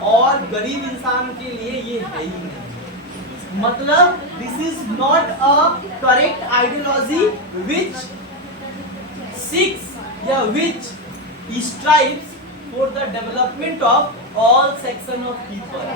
और गरीब इंसान के लिए ये है ही नहीं। मतलब this is not a correct ideology which seeks या which strives for the development of all section of people.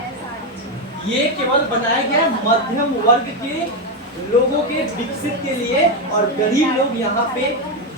ये केवल बनाया गया है मध्यम वर्ग के लोगों के विकसित के लिए, और गरीब लोग यहाँ पे,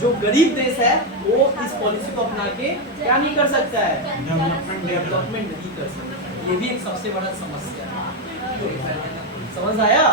जो गरीब देश है, वो इस पॉलिसी को अपना के क्या नहीं कर सकता है, डेवलपमेंट नहीं कर सकता। ये भी एक सबसे बड़ा समस्या है। समझ आया?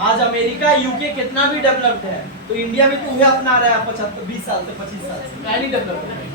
आज अमेरिका, यूके कितना भी डेवलप्ड है, तो इंडिया भी तो वही अपना रहा है 20 साल से 25 साल से, क्या नहीं डेवलप्ड है।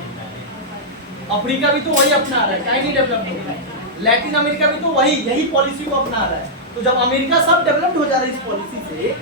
अफ्रीका भी तो वही अपना रहा है, क्या नहीं डेवलप्ड हो रहा है। लैटिन अमेरिका भी तो वही यही पॉलिसी को अपना रहा है। तो जब अमेरिका सब डेवलप्ड हो जा रही है इस पॉलिसी से,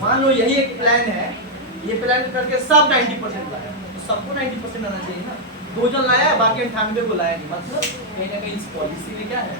मान लो यही एक प्लान है, ये प्लान करके सब 90% लाया, तो सबको 90% आना चाहिए ना। 2 जन लाया है, बाकी 98 को लाया नहीं। मतलब कहीं ना कहीं इस पॉलिसी में क्या है,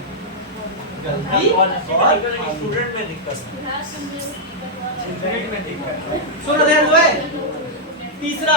गलती और स्टूडेंट में दिक्कत सुनो ध्यान दो। तीसरा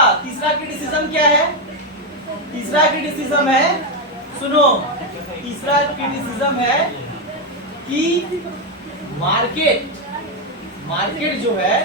क्रिटिसिज्म क्या है? तीसरा क्रिटिसिज्म है, सुनो, तीसरा क्रिटिसिज्म है कि मार्केट जो है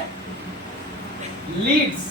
leads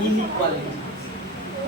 inequality,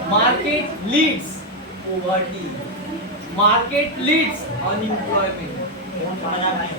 market leads poverty, market leads unemployment.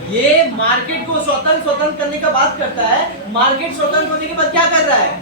ये मार्केट को स्वतंत्र करने का बात करता है। मार्केट स्वतंत्र होने के बाद क्या कर रहा है?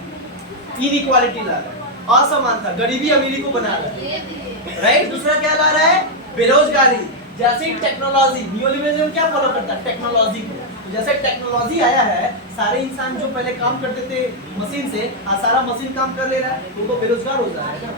इनइक्वालिटी ला रहा है, असमानता, गरीबी अमीरी को बना रहा है, राइट। दूसरा क्या ला रहा है? बेरोजगारी। जैसे टेक्नोलॉजी, नियोलिबरलिज्म क्या फॉलो करता है? टेक्नोलॉजी को। तो जैसे टेक्नोलॉजी आया है, सारे इंसान जो पहले काम करते थे मशीन से, आज सारा मशीन काम कर ले रहा है, तो वो बेरोजगार हो जा रहा है ना।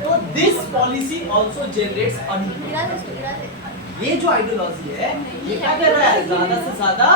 तो this policy also generates unemployment. ये जो आइडियोलॉजी है, ये क्या कर रहा है? ज्यादा से ज्यादा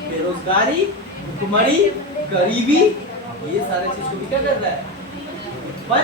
बेरोजगारी, भुखमरी, गरीबी, ये सारे चीज को भी क्या कर रहा है? पर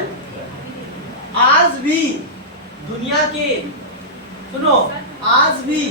आज भी दुनिया के, सुनो, आज भी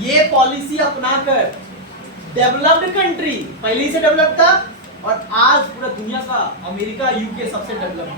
ये पॉलिसी अपनाकर डेवलप्ड कंट्री, पहले से डेवलप था और आज पूरा दुनिया का अमेरिका, यूके सबसे डेवलप्ड है,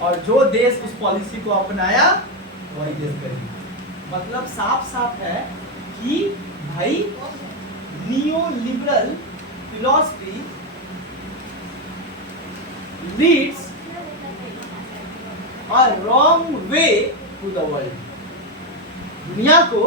और जो देश उस पॉलिसी को अपनाया वही देश गरीब। मतलब साफ है कि भाई neo liberal philosophy leads a wrong way to the world। दुनिया को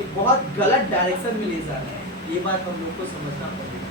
एक बहुत गलत डायरेक्शन में ले जा रहा है। ये बात हम लोग को समझना पड़ेगा,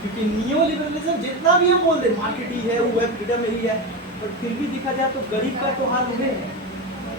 क्योंकि नियो लिबरलिज्म जितना भी हम बोल दे, मार्केट ही है, वो है, फ्रीडम ही है, पर फिर भी देखा जाए तो गरीब का तो हाल हुए है।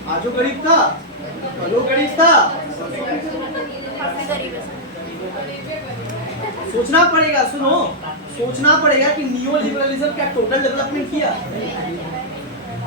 आजो गरीब था, कलो गरीब था। सोचना पड़ेगा, सुनो, सोचना पड़ेगा कि नियो लिबरलिज्म क्या टोटल डेवलपमेंट किया?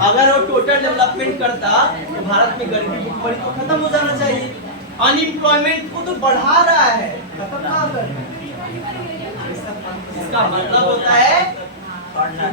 अगर वो टोटल डेवलपमेंट करता तो भारत में गरीबी, भुखमरी तो खत्म हो जाना चाहिए। अनएम्प्लॉयमेंट को तो बढ़ा रहा है, खत्म कहाँ कर रहा है? इसका मतलब होता है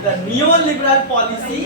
the neo liberal policy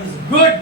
is good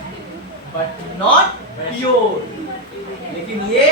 but not pure. लेकिन ये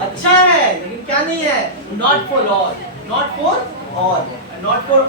अच्छा है, लेकिन क्या नहीं है? Not for all, not for all, not for